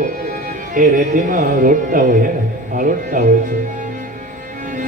એ રેતીમાં રોટતા હોય હે આરોટતા હોય છે.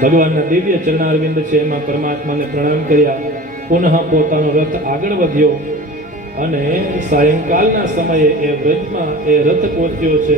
ભગવાનના દિવ્ય ચરણારવિંદ છે, એમાં પરમાત્માને પ્રણામ કર્યા, પુનઃ પોતાનો રથ આગળ વધ્યો અને સાયંકાલના સમયે એ વ્રજમાં એ રથ પહોંચ્યો છે.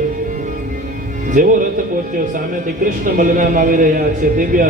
જેવો રથ પહોંચ્યો, સામેથી કૃષ્ણ બલરામ આવી રહ્યા છે, દિવ્ય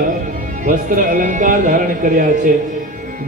વસ્ત્ર અલંકાર ધારણ કર્યા છે,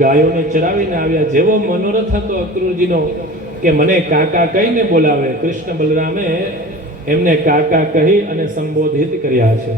ગાયોને ચરાવીને આવ્યા. જેવો મનોરથ હતો અક્રૂરજીનો કે મને કાકા કહીને બોલાવે, કૃષ્ણ બલરામે એમને કાકા કહી અને સંબોધિત કર્યા છે.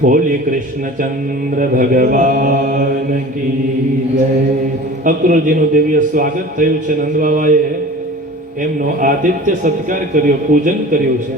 બોલી કૃષ્ણચંદ્ર ભગવાન કી જય. અક્રૂરજીનું દિવ્ય સ્વાગત થયું છે. નંદબાવાએ એમનો આતિથ્ય સત્કાર કર્યો, પૂજન કર્યું છે,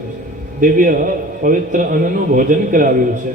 દિવ્ય પવિત્ર અન્નનું ભોજન કરાવ્યું છે,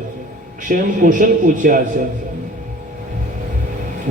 ક્ષેમ કુશલ પૂછ્યા છે.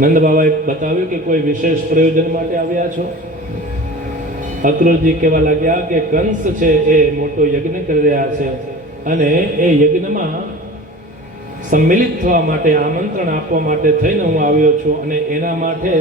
નંદબાવાએ બતાવ્યું કે કોઈ વિશેષ પ્રયોજન માટે આવ્યા છો? અક્રૂરજી કહેવા લાગ્યા કે કંસ છે એ મોટો યજ્ઞ કરી રહ્યા છે અને એ યજ્ઞમાં સંમિલિત થવા માટે, આમંત્રણ આપવા માટે થઈને હું આવ્યો છું અને એના માટે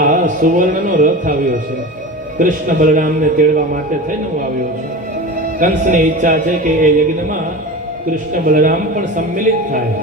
આ સુવર્ણનો રથ આવ્યો છે. કૃષ્ણ બલરામને તેડવા માટે થઈને હું આવ્યો છું. કંસની ઈચ્છા છે કે એ યજ્ઞમાં કૃષ્ણ બલરામ પણ સંમિલિત થાય.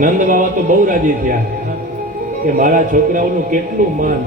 નંદ બાવા તો બહુ રાજી થયા કે મારા છોકરાઓનું કેટલું માન,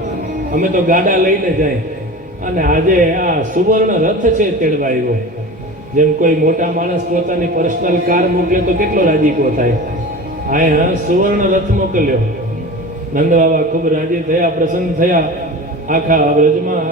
અમે તો ગાડા લઈને જાય અને આજે આ સુવર્ણ રથ છે તેડવા આવ્યો. જેમ કોઈ મોટા માણસ પોતાની પર્સનલ કાર મૂકે તો કેટલો રાજીપો થાય, અહીંયા સુવર્ણ રથ મોકલ્યો. નંદ બાબા ખૂબ રાજી થયા, પ્રસન્ન થયા. આખા વ્રજમાં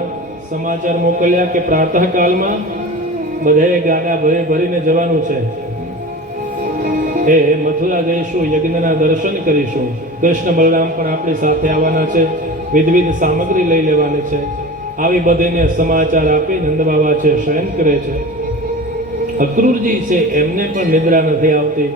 સમાચાર મોકલ્યા કે પ્રાતઃકાલમાં બધાએ ગાડા ભરીને જવાનું છે. એ મથુરા જઈશું, યજ્ઞના દર્શન કરીશું. કૃષ્ણ બલરામ પણ આપણી સાથે આવવાના છે, વિવિધ સામગ્રી લઈ લેવાની છે. આવી બધીને સમાચાર આપી નંદ બાબા છે શયન કરે છે. અક્રૂરજી છે એમને પણ નિદ્રા નથી આવતી,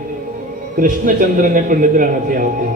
કૃષ્ણચંદ્રને પણ નિદ્રા નથી આવતી.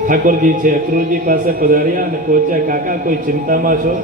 ઠાકોરજી છે અક્રૂરજી પાસે પધાર્યા અને પહોંચ્યા, કાકા કોઈ ચિંતામાં છો?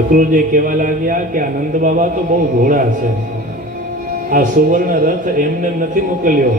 અક્રૂરજી કહેવા લાગ્યા કે આ નંદ બાબા તો બહુ ઘોડા છે, આ સુવર્ણ રથ એમને નથી મોકલ્યો,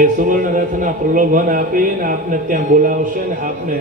એ સુવર્ણ રથના પ્રલોભન આપીને આપને ત્યાં બોલાવશે અને આપને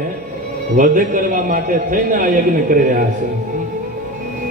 વધ કરવા માટે થઈને આ યજ્ઞ કરી રહ્યા છે.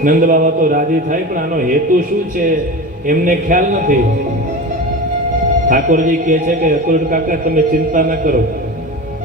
નંદ બાબા તો રાજી થાય, પણ આનો હેતુ શું છે એમને ખ્યાલ નથી. ઠાકોરજી કહે છે કે અક્રૂર કાકા તમે ચિંતા ન કરો,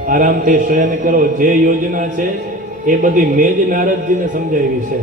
આરામથી શયન કરો. જે યોજના છે એ બધી મેં જ નારદજીને સમજાવી છે,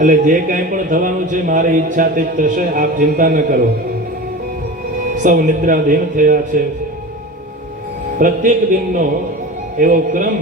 એટલે જે કાંઈ પણ થવાનું છે મારી ઈચ્છાથી જ થશે, આપ ચિંતા ન કરો. સૌ નિદ્રાધીન થયા છે. પ્રત્યેક દિનનો એવો ક્રમ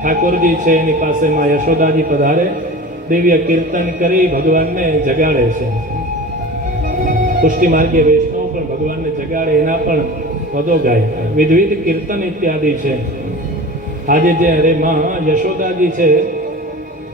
ઠાકોરજી છે એની પાસે માં યશોદાજી પધારે, દિવ્ય કીર્તન કરી ભગવાનને જગાડે છે. પુષ્ટિ માર્ગીય વૈષ્ણવ પણ ભગવાનને જગાડે, એના પણ પદો ગાય, વિવિધ કીર્તન ઇત્યાદિ છે. આજે જ્યારે માં યશોદાજી છે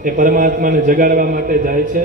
એ પરમાત્માને જગાડવા માટે જાય છે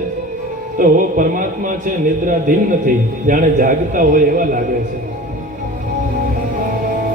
તો પરમાત્મા છે નિદ્રાધીન નથી, જાણે જાગતા હોય એવા લાગે છે.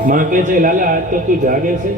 માં કહે છે લાલા આજ તો તું જાગે છે,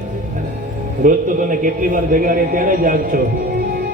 રોજ તો તને કેટલી વાર જગાડે ત્યારે જાગશો,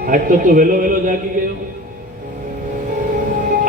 આજ તો તું વહેલો જાગી ગયો.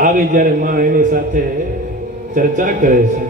આવી જ્યારે માં એની સાથે ચર્ચા કરે છે,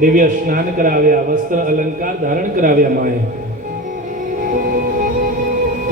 દિવ્ય સ્નાન કરાવ્યા, વસ્ત્ર અલંકાર ધારણ કરાવ્યા માએ.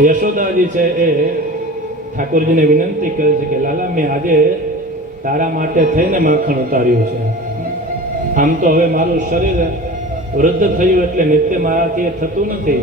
યશોદાજી છે એ ઠાકોરજીને વિનંતી કરે છે કે લાલા મેં આજે તારા માટે થઈને માખણ ઉતાર્યું છે. આમ તો હવે મારું શરીર વૃદ્ધ થયું એટલે નિત્ય મારાથી એ થતું નથી,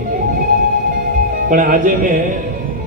પણ આજે મેં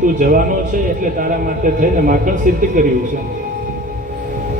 તું જવાનો છે એટલે તારા માટે થઈને માખણ સિદ્ધ કર્યું છે.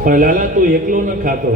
પણ લાલા તું એકલો ન ખાતો,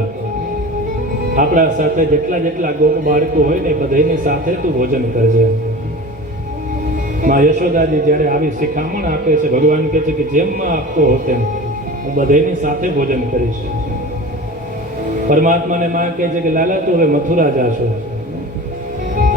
આપણા સાથે જેટલા ગોપ બાળકો હોય ને બધાની સાથે તું ભોજન કરજે. માં યશોદાજી જ્યારે આવી શિખામણ આપે છે, ભગવાન કહે છે કે જેમ માં આપતો હો તેમ હું બધાની સાથે ભોજન કરીશ. પરમાત્માને માં કહે છે કે લાલા તું હવે મથુરા જાશો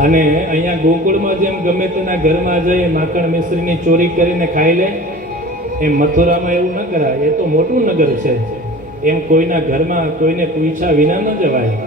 અને અહીંયા ગોકુળમાં જેમ ગમે તેના ઘરમાં જઈ માખણ મિશ્રીની ચોરી કરીને ખાઈ લે, એમ મથુરામાં એવું ન કરાય. એ તો મોટું નગર છે, એમ કોઈના ઘરમાં કોઈને પૂછ્યા વિના ન જવાય.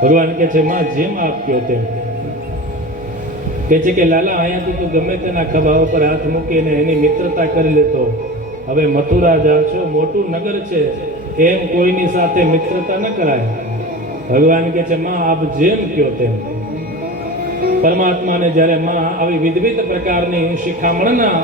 ભગવાન કહે છે માં જેમ આપ્યો તેમ. કહે છે કે લાલા અહીંયા તું ગમે તેના ખભા ઉપર હાથ મૂકીને એની મિત્રતા કરી લેતો, હવે મથુરા જા છો, મોટું નગર છે, એમ કોઈની સાથે મિત્રતા ન કરાય. ભગવાન કહે છે માં આપ જેમ કયો તેમ. પરમાત્માને જ્યારે માં આવી વિવિધ પ્રકારની શિખામણના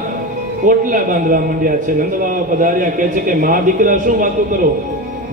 ઓટલા બાંધવા માંડ્યા છે. નંદબાવા પધાર્યા, કહે છે કે મા દીકરા શું વાતો કરો,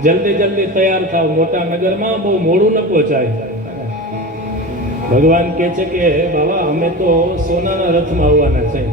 જલ્દી જલ્દી તૈયાર થાવ, મોટા નગરમાં બહુ મોડું ન પહોંચાય. ભગવાન કહે છે કે બાબા અમે તો સોનાના રથમાં આવવાના છે,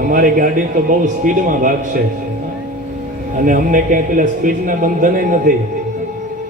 અમારી ગાડી તો બહુ સ્પીડમાં ભાગશે અને અમને ક્યાંય પેલા સ્પીડના બંધને નથી,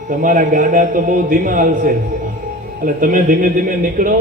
તમારા ગાડા તો બહુ ધીમા હાલશે, એટલે તમે ધીમે ધીમે નીકળો,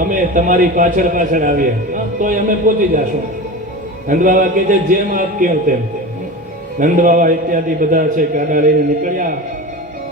અમે તમારી પાછળ પાછળ આવીએ તોય અમે પહોંચી જશું. નંદબાવા કહે છે જેમ આપ કહો તેમ. નંદબાવા ઇત્યાદિ બધા છે ગાડા લઈને નીકળ્યા.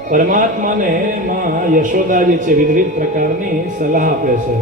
પરમાત્માને માં યશોદાજી છે વિવિધ પ્રકારની સલાહ આપે છે.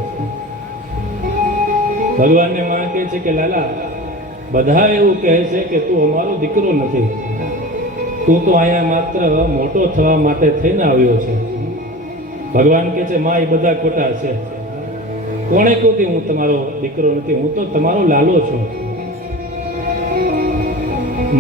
ભગવાનને માં કહે છે કે લાલા, બધા એવું કહે છે કે તું અમારો દીકરો નથી, તું તો અહીંયા માત્ર મોટો થવા માટે થઈને આવ્યો છે. ભગવાન કહે છે માં એ બધા ખોટા છે, કોણે કહ્યું હું તમારો દીકરો નથી, હું તો તમારો લાલો છું.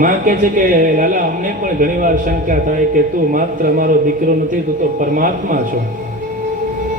માં કહે છે કે લાલા અમને પણ ઘણીવાર શંકા થાય કે તું માત્ર અમારો દીકરો નથી, તું તો પરમાત્મા છો.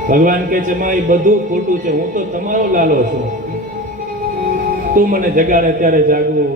ભગવાન કહે છે માં એ બધું ખોટું છે, હું તો તમારો લાલો છું. તું મને જગાડે ત્યારે જાગવું,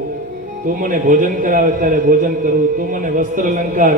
તું મને ભોજન કરાવે ત્યારે ભોજન કરવું, તું મને વસ્ત્ર અલંકાર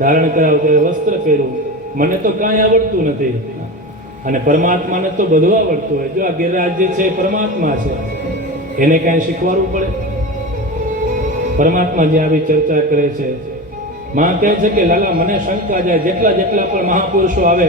ધારણ કરાવે ત્યારે વસ્ત્ર પહેરવું, મને તો કાંઈ આવડતું નથી અને પરમાત્માને તો બધું આવડતું હોય. જો આ ગિરિરાજ જે છે એ પરમાત્મા છે, એને કાંઈ શીખવાડવું પડે? પરમાત્મા જે આવી ચર્ચા કરે છે. માં કહે છે કે લાલા મને શંકા જાય, જેટલા જેટલા પણ મહાપુરુષો આવે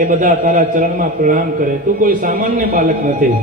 એ બધા તારા ચરણમાં પ્રણામ કરે, તું કોઈ સામાન્ય બાલક નથી,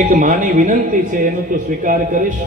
એક માની વિનંતી છે એનો તું સ્વીકાર કરીશ?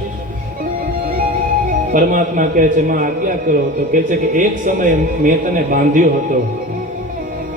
પરમાત્મા કહે છે માં આજ્ઞા કરો. તો કહે છે કે એક સમય મેં તને બાંધ્યો હતો,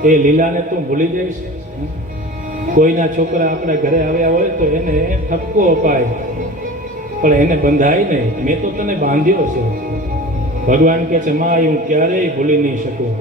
એ લીલાને તું ભૂલી જઈશ? કોઈના છોકરા આપણા ઘરે આવ્યા હોય તો એને ઠપકો અપાય પણ એને બંધાય નહીં, મેં તો તને બાંધ્યો છે. ભગવાન કહે છે માં હું ક્યારેય ભૂલી નહીં શકું,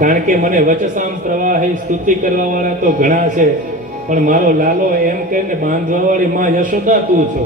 કારણ કે મને વચસામ પ્રવાહી સ્તુતિ કરવા વાળા તો ઘણા છે, પણ મારો લાલો એમ કહીને બાંધવા વાળી માં યશોદા તું છો.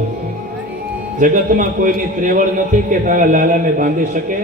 જગતમાં કોઈની ત્રેવડ નથી કે તારા લાલાને બાંધી શકે.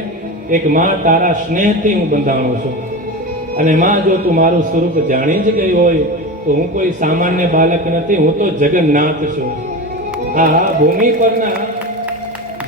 એક માં તારા સ્નેહથી હું બંધાણો છું, અને માં જો તું મારું સ્વરૂપ જાણી જ ગઈ હોય તો હું કોઈ સામાન્ય બાલક નથી, હું તો જગન્નાથ છું. આ ભૂમિ પરના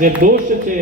જે દોષ છે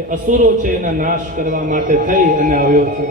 એ અસુરો છે એના નાશ કરવા માટે થઈ અને આવ્યો છું.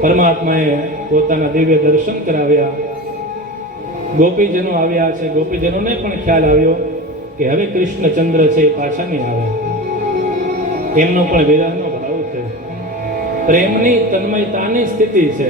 પરમાત્માએ પોતાના દિવ્ય દર્શન કરાવ્યા, ગોપીજનો આવ્યા છે. ગોપીજનોને પણ ખ્યાલ આવ્યો કે હવે કૃષ્ણચંદ્ર છે એ પાછા નહીં આવે, એમનો પણ વિરહનો ભાવ છે, પ્રેમની તન્મયતાની સ્થિતિ છે.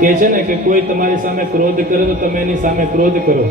કે છે ને કે કોઈ તમારી સામે ક્રોધ કરે તો તમે એની સામે ક્રોધ કરો,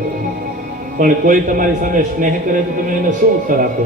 પણ કોઈ તમારી સામે સ્નેહ કરે તો તમે એને શું ઉત્તર આપો?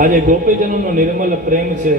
આજે ગોપીજનોનો નિર્મલ પ્રેમ છે,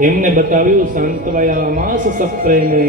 એમને બતાવ્યું શાંતવાયા માસ સપ્રેમે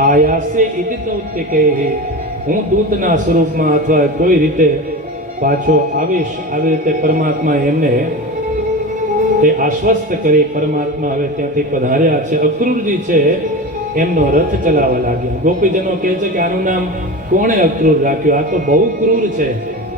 આયાસે ઇતિ તૌત્તિકે, હું દૂતના સ્વરૂપમાં અથવા કોઈ રીતે પાછો આવીશ. આવી રીતે પરમાત્મા એમને તે આશ્વસ્ત કરી પરમાત્મા હવે ત્યાંથી પધાર્યા છે. અક્રૂરજી છે એમનો રથ ચલાવવા લાગ્યા. ગોપીજનો કહે છે કે આનું નામ કોણે અક્રૂર રાખ્યું? આ તો બહુ ક્રૂર છે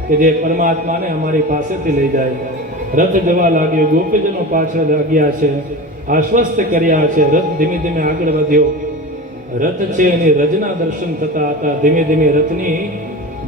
કે જે પરમાત્માને અમારી પાસેથી લઈ જાય. રથ જવા લાગ્યો, ગોપીજનો પાછળ લાગ્યા છે, આશ્વસ્ત કર્યા છે. રથ ધીમે ધીમે આગળ વધ્યો. રથ છે એની રજના દર્શન થતા હતા, ધીમે ધીમે રથની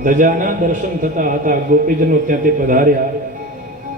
ધજાના દર્શન થતા હતા. ગોપીજનો ત્યાંથી પધાર્યા.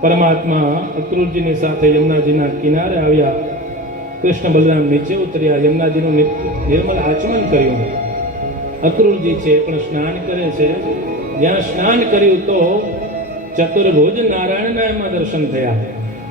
પરમાત્મા અક્રૂરજીની સાથે યમુનાજીના કિનારે આવ્યા. કૃષ્ણ બલરામ નીચે ઉતર્યા, યમુનાજીનું નિર્મલ આચમન કર્યું. અક્રૂરજી છે પણ સ્નાન કરે છે. જ્યાં સ્નાન કર્યું તો ચતુર્ભુજ નારાયણના એમાં દર્શન થયા.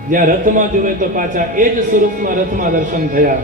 જ્યાં રથમાં જોવે તો પાછા એ જ સ્વરૂપમાં રથમાં દર્શન થયા.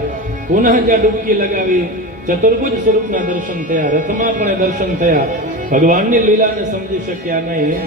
પુનઃ જ્યાં ડૂબકી લગાવી ચતુર્ભુજ સ્વરૂપના દર્શન થયા, રથમાં પણ દર્શન થયા. ભગવાનની લીલાને સમજી શક્યા નહીં.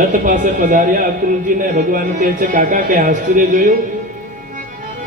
રથ પાસે પધાર્યા. અક્રૂરજીને ભગવાન કહે છે કાકા કે આશ્ચર્ય જોયું?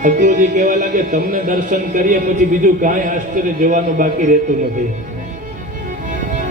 અક્રૂરજી કહેવા લાગે તમને દર્શન કરીએ પછી બીજું કાંઈ આશ્ચર્ય જોવાનું બાકી રહેતું નથી.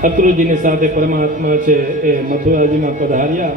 અક્રૂરજીની સાથે પરમાત્મા છે એ મથુરાજીમાં પધાર્યા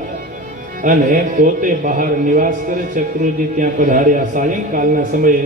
અને પોતે બહાર નિવાસ કરે છે. અક્રૂરજી ત્યાં પધાર્યા. સાયંકાલના સમયે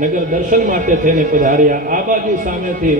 નગર દર્શન માટે થઈને પધાર્યા. આ બાજુ સામેથી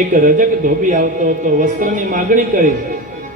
એક રજક ધોબી આવતો હતો. વસ્ત્રની માગણી કરી,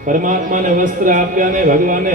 પરમાત્માને વસ્ત્ર આપ્યા અને ભગવાને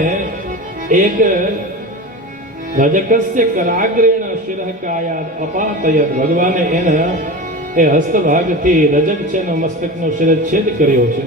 એક રજકસ્ય કરાગ્રેણ શિરહકાયાદ અપાતયત, ભગવાને એના એ હસ્તભાગથી રજક છે એનો મસ્તકનો શિરચ્છેદ કર્યો છે.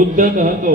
ઉદ્ધત હતો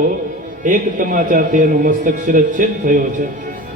એક તમાચારથી એનું મસ્તક શિરચ્છેદ થયો છે.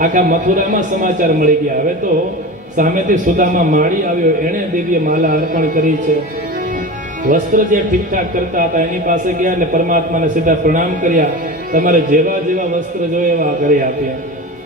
આખા મથુરામાં સમાચાર મળી ગયા. હવે તો સામેથી સુદામા માળી આવ્યો, એણે દિવ્ય માલા અર્પણ કરી છે. વસ્ત્ર જે ઠીકઠાક કરતા હતા એની પાસે ગયા એટલે પરમાત્માને સીધા પ્રણામ કર્યા. તમારે જેવા જેવા વસ્ત્ર જોઈએ એવા કરી આપ્યા.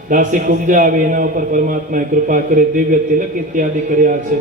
દાસી કુબ્જા આવી, એના ઉપર પરમાત્માએ કૃપા કરી દિવ્ય તિલક ઇત્યાદિ કર્યા છે.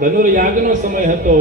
ધનુર્યાગનો સમય હતો.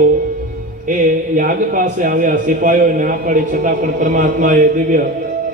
એ યાગ પાસે આવ્યા, સિપાહીઓએ ના પાડી છતાં પણ પરમાત્માએ દિવ્ય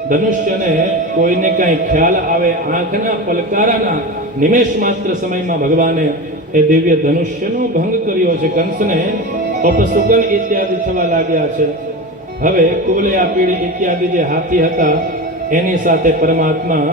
ધનુષ્યને કોઈને કાંઈ ખ્યાલ આવે, આંખના પલકારાના નિમેષ માત્ર સમયમાં ભગવાને એ દિવ્ય ધનુષ્યનો ભંગ કર્યો છે. કંસને અપશુકન ઇત્યાદિ થવા લાગ્યા છે. હવે કુવલયા પીડી ઇત્યાદિ જે હાથી હતા એની સાથે પરમાત્મા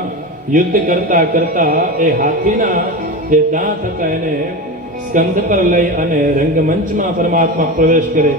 યુદ્ધ કરતા કરતા એ હાથીના જે દાંત હતા એને સ્કંધ પર લઈ અને રંગમંચમાં પરમાત્મા પ્રવેશ કરે.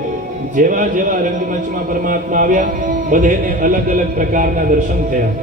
જેવા જેવા રંગમંચમાં પરમાત્મા આવ્યા બધેને અલગ અલગ પ્રકારના દર્શન થયા.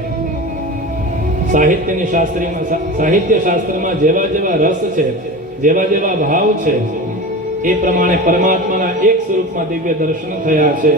સાહિત્ય શાસ્ત્રમાં જેવા જેવા રસ છે, જેવા જેવા ભાવ છે, એ પ્રમાણે પરમાત્માના એક સ્વરૂપમાં દિવ્ય દર્શન થયા છે.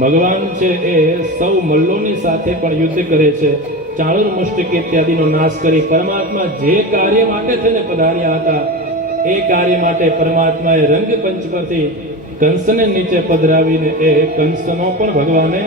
ભગવાન છે એ સૌ મલ્લોની સાથે પણ યુદ્ધ કરે છે. ચાણુર મુષ્ટિક ઇત્યાદિનો નાશ કરી પરમાત્મા જે કાર્ય માટે થઈને પધાર્યા હતા એ કાર્ય માટે પરમાત્માએ રંગપંચ પરથી કંસને નીચે પધરાવીને એ કંસનો પણ ભગવાને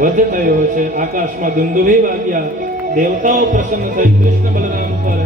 વધ થયો છે. આકાશમાં દુંદુભી વાગ્યા, દેવતાઓ પ્રસન્ન થઈ કૃષ્ણ બલરામ પર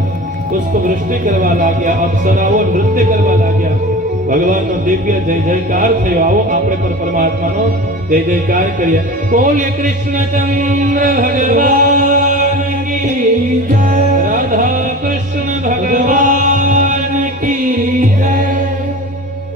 પુષ્પ વૃષ્ટિ કરવા લાગ્યા, અપ્સરાઓ નૃત્ય કરવા લાગ્યા. ભગવાનનો દિવ્ય જય જયકાર થયો. આવો આપણે પણ પરમાત્માનો જય જયકાર કરીએ. બોલે કૃષ્ણચંદ્ર ભગવાન કી જય, રાધા કૃષ્ણ ભગવાન કી જય.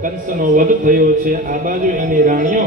કંસનો વધ થયો છે. આ બાજુ એની રાણીઓ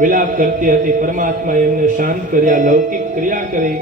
વિલાપ કરતી હતી. પરમાત્મા એમને શાંત કર્યા, લૌકિક ક્રિયા કરી.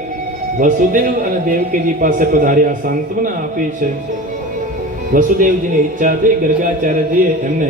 વસુદેવ અને દેવકીજી પાસે પધાર્યા, સાંત્વના આપી છે. વસુદેવજીની ઈચ્છાથી ગર્ગાચાર્યજીએ એમને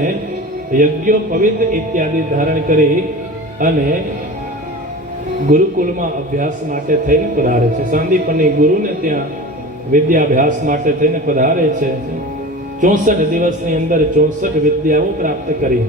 યજ્ઞો પવિત્ર ઇત્યાદિ ધારણ કરી અને ગુરુકુળમાં અભ્યાસ માટે થઈને પધારે છે. સાંદીપની ગુરુને ત્યાં વિદ્યાભ્યાસ માટે થઈને પધારે છે. 64 દિવસની અંદર 64 વિદ્યાઓ પ્રાપ્ત કરી.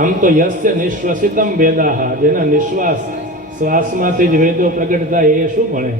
આમ તો યસ્ય નિશ્વસિતમ વેદાહ, જેના નિશ્વાસ શ્વાસમાંથી જ વેદો પ્રગટ થાય એ શું ભણે,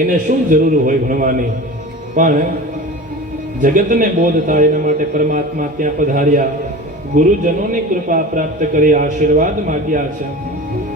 એને શું જરૂર હોય ભણવાની, પણ જગતને બોધ થાય એના માટે પરમાત્મા ત્યાં પધાર્યા. ગુરુજનોની કૃપા પ્રાપ્ત કરી આશીર્વાદ માગ્યા છે.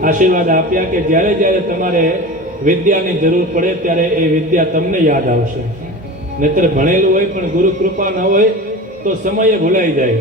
આશીર્વાદ આપ્યા કે જ્યારે જ્યારે તમારે વિદ્યાની જરૂર પડે ત્યારે એ વિદ્યા તમને યાદ આવશે. નહીતર ભણેલું હોય પણ ગુરુ કૃપા ન હોય તો સમયે ભૂલાઈ જાય.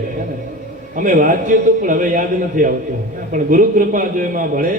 અમે વાંચ્યું હતું પણ હવે યાદ નથી આવતું, પણ ગુરુ કૃપા જો એમાં ભળે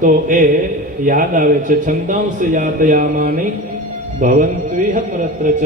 તો એ યાદ આવે છે. છંદાંશ યાતયામાની ભવંત્વિહ પરત્ર ચ,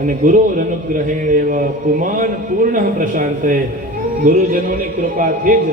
અને ગુરુરનુગ્રહેણ એવ પુમાન પૂર્ણ પ્રશાંતે. ગુરુજનોની કૃપાથી જ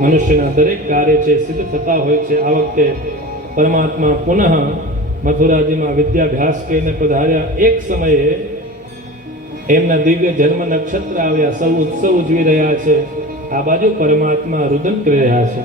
મનુષ્યના દરેક કાર્ય છે સિદ્ધ થતા હોય છે. આ વખતે પરમાત્મા પુનઃ મથુરાજીમાં વિદ્યાભ્યાસ કરીને પધાર્યા. એક સમયે એમના દિવ્ય જન્મ નક્ષત્ર આવ્યા, સૌ ઉત્સવ ઉજવી રહ્યા છે. આ બાજુ પરમાત્મા રુદન કરી રહ્યા છે.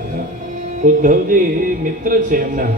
ઉદ્ધવજી મિત્ર છે એમના.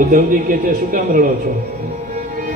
ઉદ્ધવજી કહે છે શું કામ રડો છો?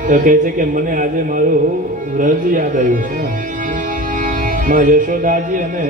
તો કહે છે કે મને આજે મારું વ્રજ યાદ આવ્યું છે. માં યશોદાજી અને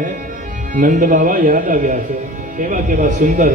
નંદ બાબા યાદ આવ્યા છે. કેવા કેવા સુંદર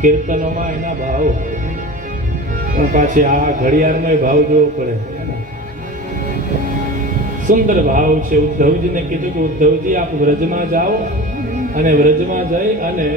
કીર્તનોમાં એના ભાવ, પણ પાછી આ ઘડિયાળનો ભાવ જોવો પડે. સુંદર ભાવ છે. ઉદ્ધવજીને કીધું કે ઉદ્ધવજી આપ વ્રજમાં જાઓ અને વ્રજમાં જઈ અને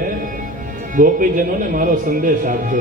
ગોપીજનોને મારો સંદેશ આપજો.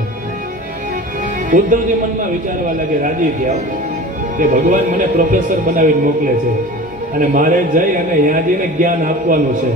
ઉદ્ધવજી મનમાં વિચારવા લાગે, રાજી થયા કે ભગવાન મને પ્રોફેસર બનાવીને મોકલે છે અને મારે જઈ અને ત્યાં જઈને જ્ઞાન આપવાનું છે.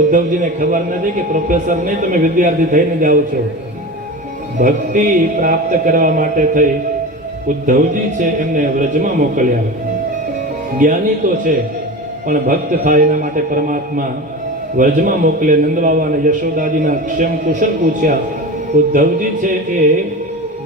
ઉદ્ધવજીને ખબર નથી કે પ્રોફેસર નહીં, તમે વિદ્યાર્થી થઈને જાઓ છો. ભક્તિ પ્રાપ્ત કરવા માટે થઈ ઉદ્ધવજી છે એમને વ્રજમાં મોકલ્યા. જ્ઞાની તો છે પણ ભક્ત થાય એના માટે પરમાત્મા વ્રજમાં મોકલે. નંદબાબા અને યશોદાજીના ક્ષેમ કુશળ પૂછ્યા. ઉદ્ધવજી છે એ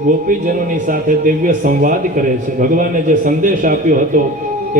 ગોપીજનોની સાથે દિવ્ય સંવાદ કરે છે. ભગવાને જે સંદેશ આપ્યો હતો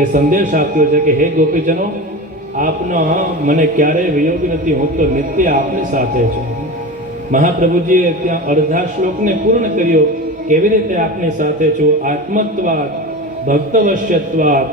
એ સંદેશ આપ્યો છે કે હે ગોપીજનો, આપનો મને ક્યારેય વિયોગ નથી, હું તો નિત્ય આપની સાથે છું. મહાપ્રભુજીએ ત્યાં અડધા શ્લોકને પૂર્ણ કર્યો. કેવી રીતે આપની સાથે છું? આત્મત્વાત, ભક્તવશ્યત્વાત,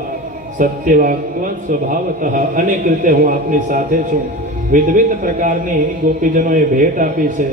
સત્યવાક્વાત સ્વભાવતઃ. અનેક રીતે હું આપની સાથે છું. વિવિધ પ્રકારની ગોપીજનોએ ભેટ આપી છે.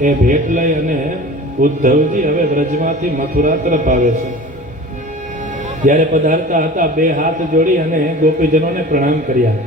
એ ભેટ લઈ અને ઉદ્ધવજી હવે વ્રજમાંથી મથુરા તરફ આવે છે. જ્યારે પધારતા હતા બે હાથ જોડી અને ગોપીજનોને પ્રણામ કર્યા.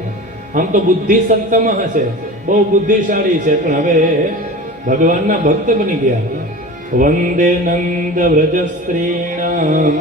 આમ તો બુદ્ધિ સત્તામાં હશે, બહુ બુદ્ધિશાળી છે, પણ હવે ભગવાનના ભક્ત બની ગયા. વંદે નંદ વ્રજ સ્ત્રીણામ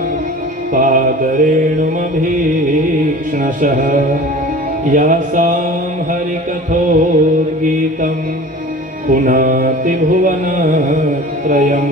પાદરેણુમભીક્ષ્ણશઃ યાસામ હરિકથોર્ગીતમ પુનાતિ ભુવનત્રયમ.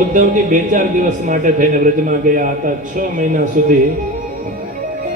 ઉદ્ધવજી 2-4 દિવસ માટે થઈને વ્રજમાં ગયા હતા. 6 મહિના સુધી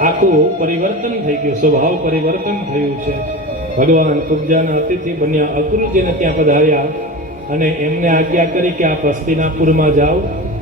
આખું પરિવર્તન થઈ ગયું, સ્વભાવ પરિવર્તન થયું છે. ભગવાન કુબ્જાના અતિથિ બન્યા, અક્રૂરજીને ત્યાં પધાર્યા અને એમને આજ્ઞા કરી કે આપ હસ્તિનાપુરમાં જાઓ,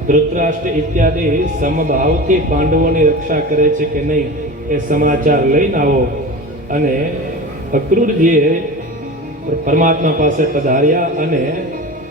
ધૃતરાષ્ટ્ર ઇત્યાદિ સમભાવથી પાંડવોની રક્ષા કરે છે કે નહીં એ સમાચાર લઈને આવો. અને અક્રૂરજીએ પરમાત્મા પાસે પધાર્યા અને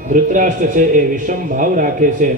ધૃતરાષ્ટ્ર છે એ વિષમ ભાવ રાખે છે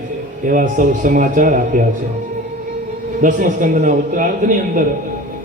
એવા સૌ સમાચાર આપ્યા છે. 10મા સ્કંદના ઉત્તરાર્ધની અંદર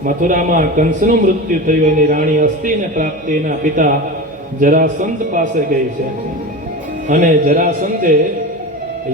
મથુરામાં કંસનું મૃત્યુ થયું. એની રાણી અસ્તિને પ્રાપ્તિ એના પિતા જરાસંધ પાસે ગઈ છે અને જરાસંધે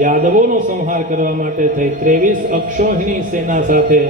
યાદવોનો સંહાર કરવા માટે થઈ 23 અક્ષોહિણી સેના સાથે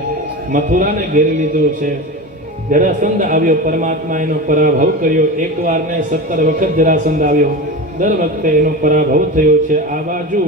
મથુરાને ઘેરી લીધું છે. જરાસંધ આવ્યો, પરમાત્મા એનો પરાભવ કર્યો. એકવાર ને 17 વખત જરાસંધ આવ્યો, દર વખતે એનો પરાભવ થયો છે. આ બાજુ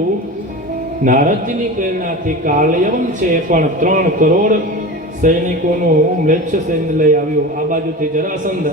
નારદજીની પ્રેરણાથી કાલયવન છે એ પણ 3 કરોડ સૈનિકોનું મ્લેચ્છ સૈન્ય લઈ આવ્યો. આ બાજુથી જરાસંધ,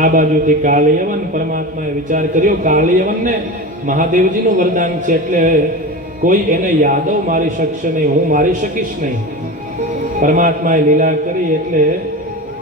આ બાજુથી કાલયવન. પરમાત્માએ વિચાર કર્યો કાલયવનને મહાદેવજીનું વરદાન છે એટલે કોઈ એને યાદવ મારી શકશે નહીં, હું મારી શકીશ નહીં. પરમાત્માએ લીલા કરી એટલે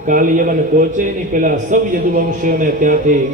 કાલયવન પહોંચે એની પહેલા સૌ યદુવંશીઓને ત્યાંથી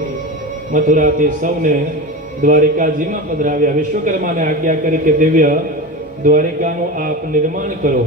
મથુરાથી સૌને દ્વારિકાજીમાં પધરાવ્યા. વિશ્વકર્માને આજ્ઞા કરી કે દિવ્ય દ્વારિકાનું આપ નિર્માણ કરો.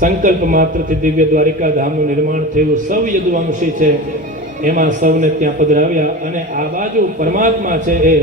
સંકલ્પ માત્રથી દિવ્ય દ્વારિકા ધામનું નિર્માણ થયું. સૌ યદુવંશી છે એમાં સૌને ત્યાં પધરાવ્યા. અને આ બાજુ પરમાત્મા છે એ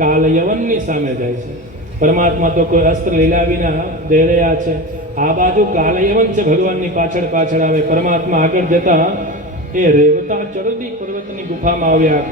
કાલયવનની સામે જાય છે. પરમાત્મા તો કોઈ અસ્ત્ર લીલા વિના જઈ રહ્યા છે. આ બાજુ કાલયવન છે ભગવાનની પાછળ પાછળ આવે. પરમાત્મા આગળ જતા એ રેવતા ચરદી પર્વતની ગુફામાં આવ્યા.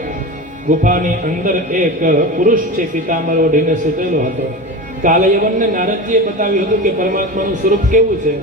ગુફાની અંદર એક પુરુષ છે પીતાંબર ઓઢીને સૂતેલો હતો. કાલયવનને નારદજીએ બતાવ્યું હતું કે પરમાત્માનું સ્વરૂપ કેવું છે.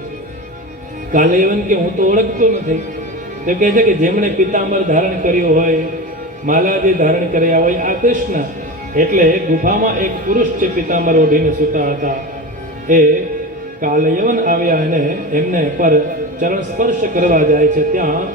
કાલયવન કે હું તો ઓળખતો નથી. તો કહે છે કે જેમણે પીતાંબર ધારણ કર્યો હોય, માલા જે ધારણ કર્યા હોય આ કૃષ્ણ. એટલે ગુફામાં એક પુરુષ છે પીતાંબર ઓઢીને સૂતા હતા. એ કાલયવન આવ્યા અને એમને પર ચરણ સ્પર્શ કરવા જાય છે. ત્યાં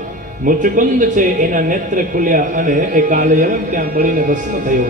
મુચુકુંદ છે એના નેત્ર ખુલ્યા અને એ કાલયવન ત્યાં બળીને ભસ્મ થયો.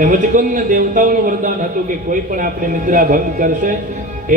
એ મુચુકુંદને દેવતાઓનું વરદાન હતું કે કોઈ પણ આપણી નિદ્રા ભંગ કરશે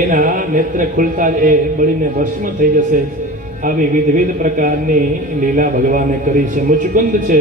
એના નેત્ર ખુલતા જ એ બળીને ભસ્મ થઈ જશે. આવી વિવિધ પ્રકારની લીલા ભગવાને કરી છે. મુચુકુંદ છે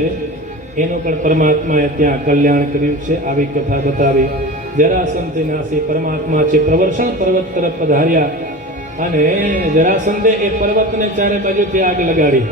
એનું પણ પરમાત્માએ ત્યાં કલ્યાણ કર્યું છે. આવી કથા બતાવી. જરાસંધથી નાસી પરમાત્મા છે પ્રવર્ષણ પર્વત તરફ પધાર્યા અને જરાસંધે એ પર્વતને ચારે બાજુથી આગ લગાડી.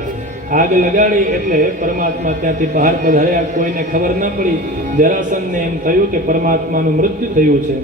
આગ લગાડી એટલે પરમાત્મા ત્યાંથી બહાર પધાર્યા. કોઈને ખબર ન પડી. જરાસંધને એમ થયું કે પરમાત્માનું મૃત્યુ થયું છે.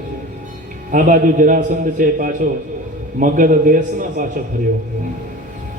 આ બાજુ જરાસંધ છે પાછો મગધ દેશમાં પાછો ફર્યો.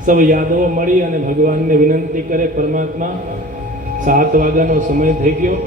સૌ યાદવો મળી અને ભગવાનને વિનંતી કરે, પરમાત્મા 7 વાગ્યાનો સમય થઈ ગયો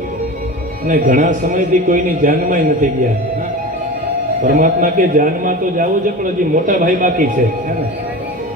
અને ઘણા સમયથી કોઈની જાનમાં નથી ગયા. પરમાત્મા કે જાનમાં તો જવું છે પણ હજી મોટા ભાઈ બાકી છે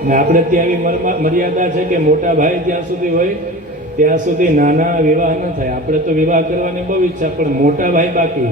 ને આપણે ત્યાં એવી મર્યાદા છે કે મોટા ભાઈ જ્યાં સુધી હોય ત્યાં સુધી નાના વિવાહ ન થાય. આપણે તો વિવાહ કરવાની બહુ ઈચ્છા પણ મોટા ભાઈ બાકી.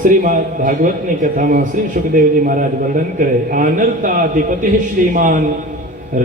શ્રીમદ ભાગવતની કથામાં શ્રી સુખદેવજી મહારાજ વર્ણન કરે, આનર્તાધિપતિ શ્રીમાન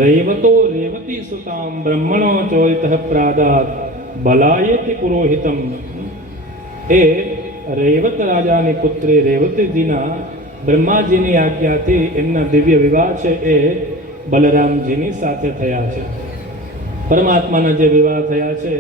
રૈવતો રેવતી સુતામ બ્રહ્મણો ચોરિતઃ પ્રાદાત બલાયેતિ પુરોહિતમ. એ રેવત રાજાની પુત્રી રેવતીજીના બ્રહ્માજીની આજ્ઞાથી એમના દિવ્ય વિવાહ છે એ બલરામજીની સાથે થયા છે. પરમાત્માના જે વિવાહ થયા છે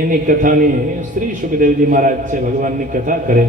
એની કથાની શ્રી સુખદેવજી મહારાજ છે ભગવાનની કથા કરે.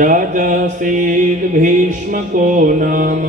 રાજાસીદ ભીષ્મકો નામ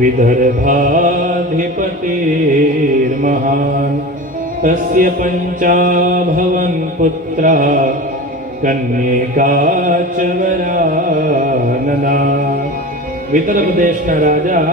વિદર્ભાધિપતિર્મહાન તસ્ય પંચાભવન પુત્રા કન્યકા ચ વરાનના. વિદર્ભ દેશના રાજા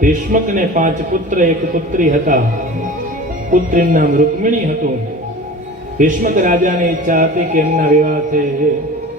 ભીષ્મકને 5 પુત્ર 1 પુત્રી હતા. પુત્રીનું નામ રૂકમિણી હતું ભીષ્મક રાજાની ઈચ્છા હતી કે એમના વિવાહથી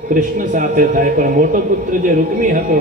કૃષ્ણ સાથે થાય, પણ મોટો પુત્ર જે રૂકમી હતો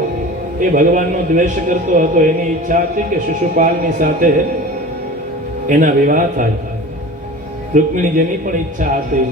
એ ભગવાનનો દ્વેષ કરતો હતો. એની ઈચ્છા હતી કે શિશુપાલની સાથે એના વિવાહ થાય. રૂકમિણીજીની પણ ઈચ્છા હતી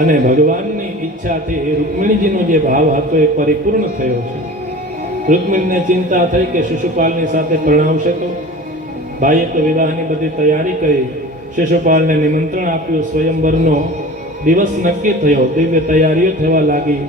અને ભગવાનની ઈચ્છાથી રૂકમિણીજીનો જે ભાવ હતો એ પરિપૂર્ણ થયો છે. રૂકમિણીને ચિંતા થઈ કે શિશુપાલની સાથે પરણાવશે તો. ભાઈએ તો વિવાહની બધી તૈયારી કરી, શિશુપાલને નિમંત્રણ આપ્યું, સ્વયંવરનો દિવસ નક્કી થયો, દિવ્ય તૈયારીઓ થવા લાગી.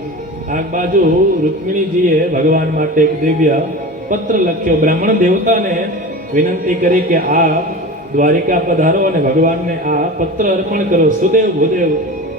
આ બાજુ રૂકમિણીજીએ ભગવાન માટે એક દિવ્ય પત્ર લખ્યો, બ્રાહ્મણ દેવતાને વિનંતી કરી કે આ દ્વારિકા પધારો અને ભગવાનને આ પત્ર અર્પણ કરો. સુદેવ ભૂદેવ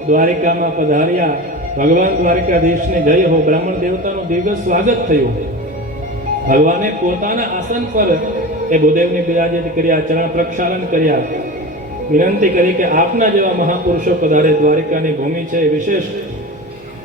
દ્વારિકામાં પધાર્યા, ભગવાન દ્વારિકાધીશને જય હો. બ્રાહ્મણ દેવતાનું દિવ્ય સ્વાગત થયું. ભગવાને પોતાના આસન પર એ ભૂદેવને બિરાજિત કર્યા, ચરણ પ્રક્ષાલન કર્યા, વિનંતી કરી કે આપના જેવા મહાપુરુષો પધારે. દ્વારિકાની ભૂમિ છે એ વિશેષ,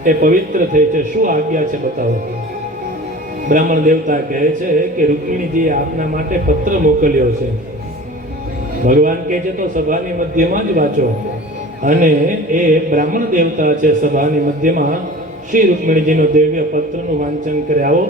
એ પવિત્ર થઈ છે, શું આજ્ઞા છે બતાવો. બ્રાહ્મણ દેવતા કહે છે કે રૂકમિણીજીએ આપના માટે પત્ર મોકલ્યો છે. ભગવાન કહે છે તો સભાની મધ્યમાં જ વાંચો. અને એ બ્રાહ્મણ દેવતા છે સભાની મધ્યમાં શ્રી રૂકમિણીજીનો દિવ્ય પત્રનું વાંચન કરે. આવો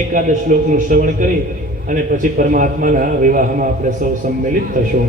એકાદ શ્લોકનું શ્રવણ કરી અને પછી પરમાત્માના વિવાહમાં આપણે સૌ સંમિલિત થશું.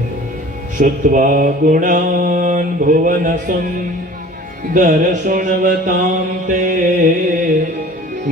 શ્રુત્વા ગુણાન ભુવન સુંદરશુણવતાં તે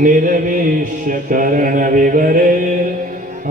નિર્વિશ્ય કર્ણ વિવરે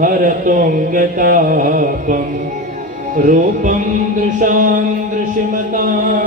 હરતોંગતાપમ રૂપમ દૃશાં દૃશ્યમતા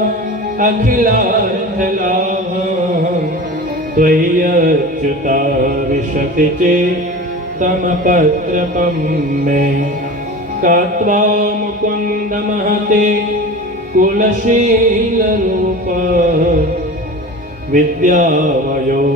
અખિલાર્થલાભં ત્વય્યચ્યુતા વિશતિ ચેતમ પત્રપમ મે કાત્વા મુકુંદ મહતે કુલશીલ રૂપ વિદ્યાવયો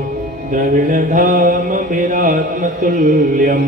દ્રવિણધામ વિરાત્મતુલ્યમ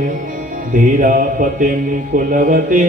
ધીરાપતિમ કુલવતે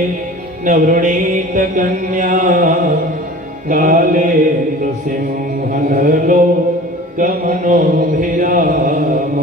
ન વૃણીત કન્યા કાલેન્દુ સિંહનલો ગમનોભિરામમ.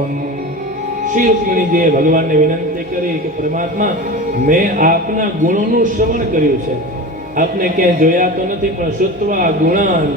શ્રી રૂકમિણીજીએ ભગવાનને વિનંતી કરી કે પરમાત્મા, મેં આપના ગુણોનું શ્રવણ કર્યું છે, આપને ક્યાંય જોયા તો નથી, પણ શ્રુત્વા ગુણાન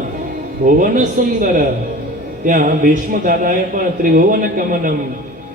ભુવન સુંદર, ત્યાં ભીષ્મ દાદાએ પણ ત્રિભુવન કમનમ,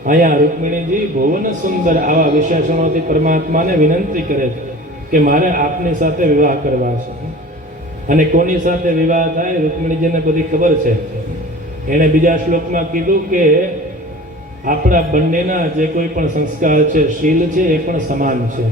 અહીંયા રૂકમિણીજી ભુવન સુંદર આવા વિશેષણોથી પરમાત્માને વિનંતી કરે છે કે મારે આપની સાથે વિવાહ કરવા છે. અને કોની સાથે વિવાહ થાય રૂકમિણીજીને બધી ખબર છે. એણે બીજા શ્લોકમાં કીધું કે આપણા બંનેના જે કોઈ પણ સંસ્કાર છે, શીલ છે, એ પણ સમાન છે.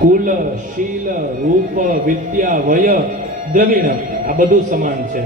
કુલ, શીલ, રૂપ, વિદ્યા, વય, દ્રવિણ આ બધું સમાન છે.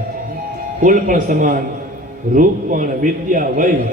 કુલ પણ સમાન, રૂપ પણ, વિદ્યા, વય.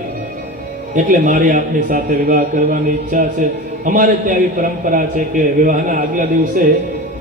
એટલે મારી આપની સાથે વિવાહ કરવાની ઈચ્છા છે. અમારે ત્યાં એવી પરંપરા છે કે વિવાહના આગલા દિવસે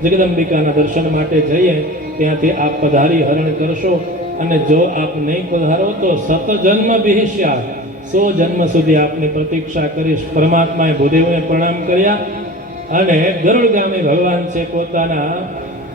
જગદંબિકાના દર્શન માટે જઈએ, ત્યાંથી આપ પધારી હરણ કરશો, અને જો આપ નહીં પધારો તો સતજન્મ વિહિષ્યા, 100 જન્મ સુધી આપની પ્રતીક્ષા કરીશ. પરમાત્માએ ભૂદેવને પ્રણામ કર્યા અને ગરુડ ગામે ભગવાન છે પોતાના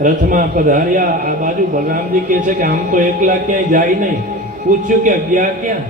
રથમાં પધાર્યા. આ બાજુ બલરામજી કહે છે કે આમ તો એકલા ક્યાંય જાય નહીં. પૂછ્યું કે ગયા ક્યાં?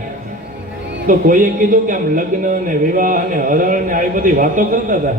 તો કોઈએ કીધું કે આમ લગ્ન ને વિવાહ ને હરણ ને આવી બધી વાતો કરતા હતા.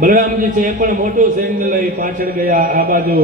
બલરામજી છે એ પણ મોટું સૈન્ય લઈ પાછળ ગયા. આ બાજુ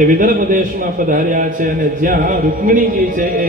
એ વિદર્ભ દેશમાં પધાર્યા છે અને જ્યાં રૂકમિણીજી છે એ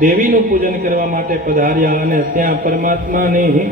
દેવીનું પૂજન કરવા માટે પધાર્યા અને ત્યાં પરમાત્માની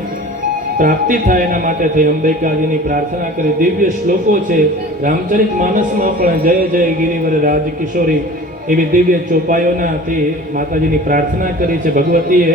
પ્રાપ્તિ થાય એના માટે થઈ અંબિકાજીની પ્રાર્થના કરી. દિવ્ય શ્લોકો છે. રામચરિત માનસમાં પણ જય જય ગિરિવર રાજ કિશોરી એવી દિવ્ય ચોપાઈઓનાથી માતાજીની પ્રાર્થના કરી છે. ભગવતીએ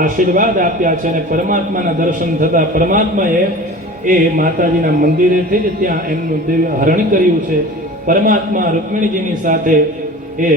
આશીર્વાદ આપ્યા છે અને પરમાત્માના દર્શન થતા પરમાત્માએ એ માતાજીના મંદિરેથી જ ત્યાં એમનું દિવ્ય હરણ કર્યું છે. પરમાત્મા રૂકમિણીજીની સાથે એ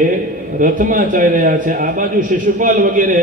રથમાં ચાલી રહ્યા છે. આ બાજુ શિશુપાલ વગેરે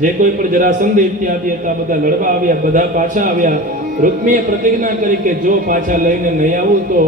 જે કોઈ પણ જરાસંધી ઇત્યાદિ હતા બધા લડવા આવ્યા, બધા પાછા આવ્યા. રૂકમીએ પ્રતિજ્ઞા કરી કે જો પાછા લઈને નહીં આવું તો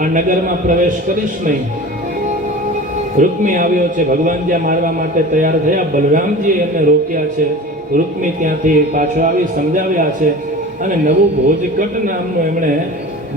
આ નગરમાં પ્રવેશ કરીશ નહીં. રૂકમી આવ્યો છે. ભગવાન જ્યાં મારવા માટે તૈયાર થયા, બલરામજીએ એમને રોક્યા છે. રૂકમી ત્યાંથી પાછો આવી સમજાવ્યા છે અને નવું ભોજકટ નામનું એમણે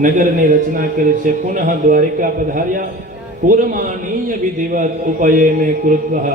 નગરની રચના કરી છે. પુનઃ દ્વારિકા પધાર્યા. પૂર્વમાનીય વિધિવત ઉપયે મેં કૃતવઃ.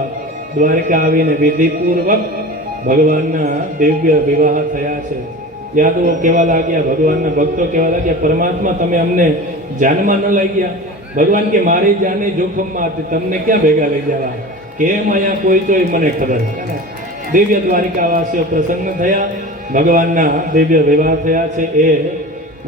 દ્વારિકા આવીને વિધિપૂર્વક ભગવાનના દિવ્ય વિવાહ થયા છે. યાદવો કહેવા લાગ્યા, ભગવાનના ભક્તો કહેવા લાગ્યા, પરમાત્મા તમે અમને જાનમાં ન લઈ ગયા, ભગવાન કે મારી જાને જોખમમાં હતી, તમને ક્યાં ભેગા લઈ જવા, કેમ અહીંયા કોઈ તો એ મને ખબર. દિવ્ય દ્વારિકાવાસીઓ પ્રસન્ન થયા, ભગવાનના દિવ્ય વિવાહ થયા છે એ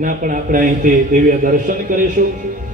ના પણ આપણે અહીંથી દિવ્ય દર્શન કરીશું.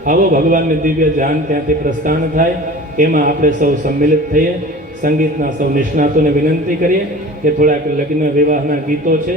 આવો ભગવાનની દિવ્ય જાન ત્યાંથી પ્રસ્થાન થાય એમાં આપણે સૌ સંમિલિત થઈએ. સંગીતના સૌ નિષ્ણાતોને વિનંતી કરીએ કે થોડાક લગ્ન વિવાહના ગીતો છે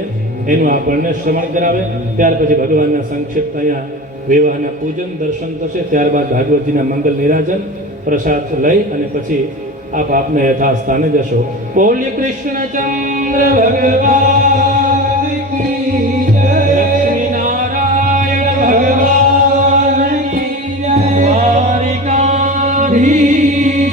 એનું આપણને શ્રવણ કરાવે. ત્યાર પછી ભગવાનના સંક્ષિપ્ત અહીંયા વિવાહના પૂજન દર્શન થશે. ત્યારબાદ ભાગવતજીના મંગલ નિરાજન પ્રસાદ લઈ અને પછી આપ આપને યથાસ્થાને જશો. બોલ્ય કૃષ્ણચંદ્ર ભગવાન કી જય. લક્ષ્મી નારાયણ ભગવાન કી જય. દ્વારિકાધીશ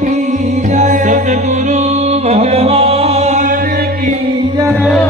કી જય. સદગુરુ ભગવાન કી જય.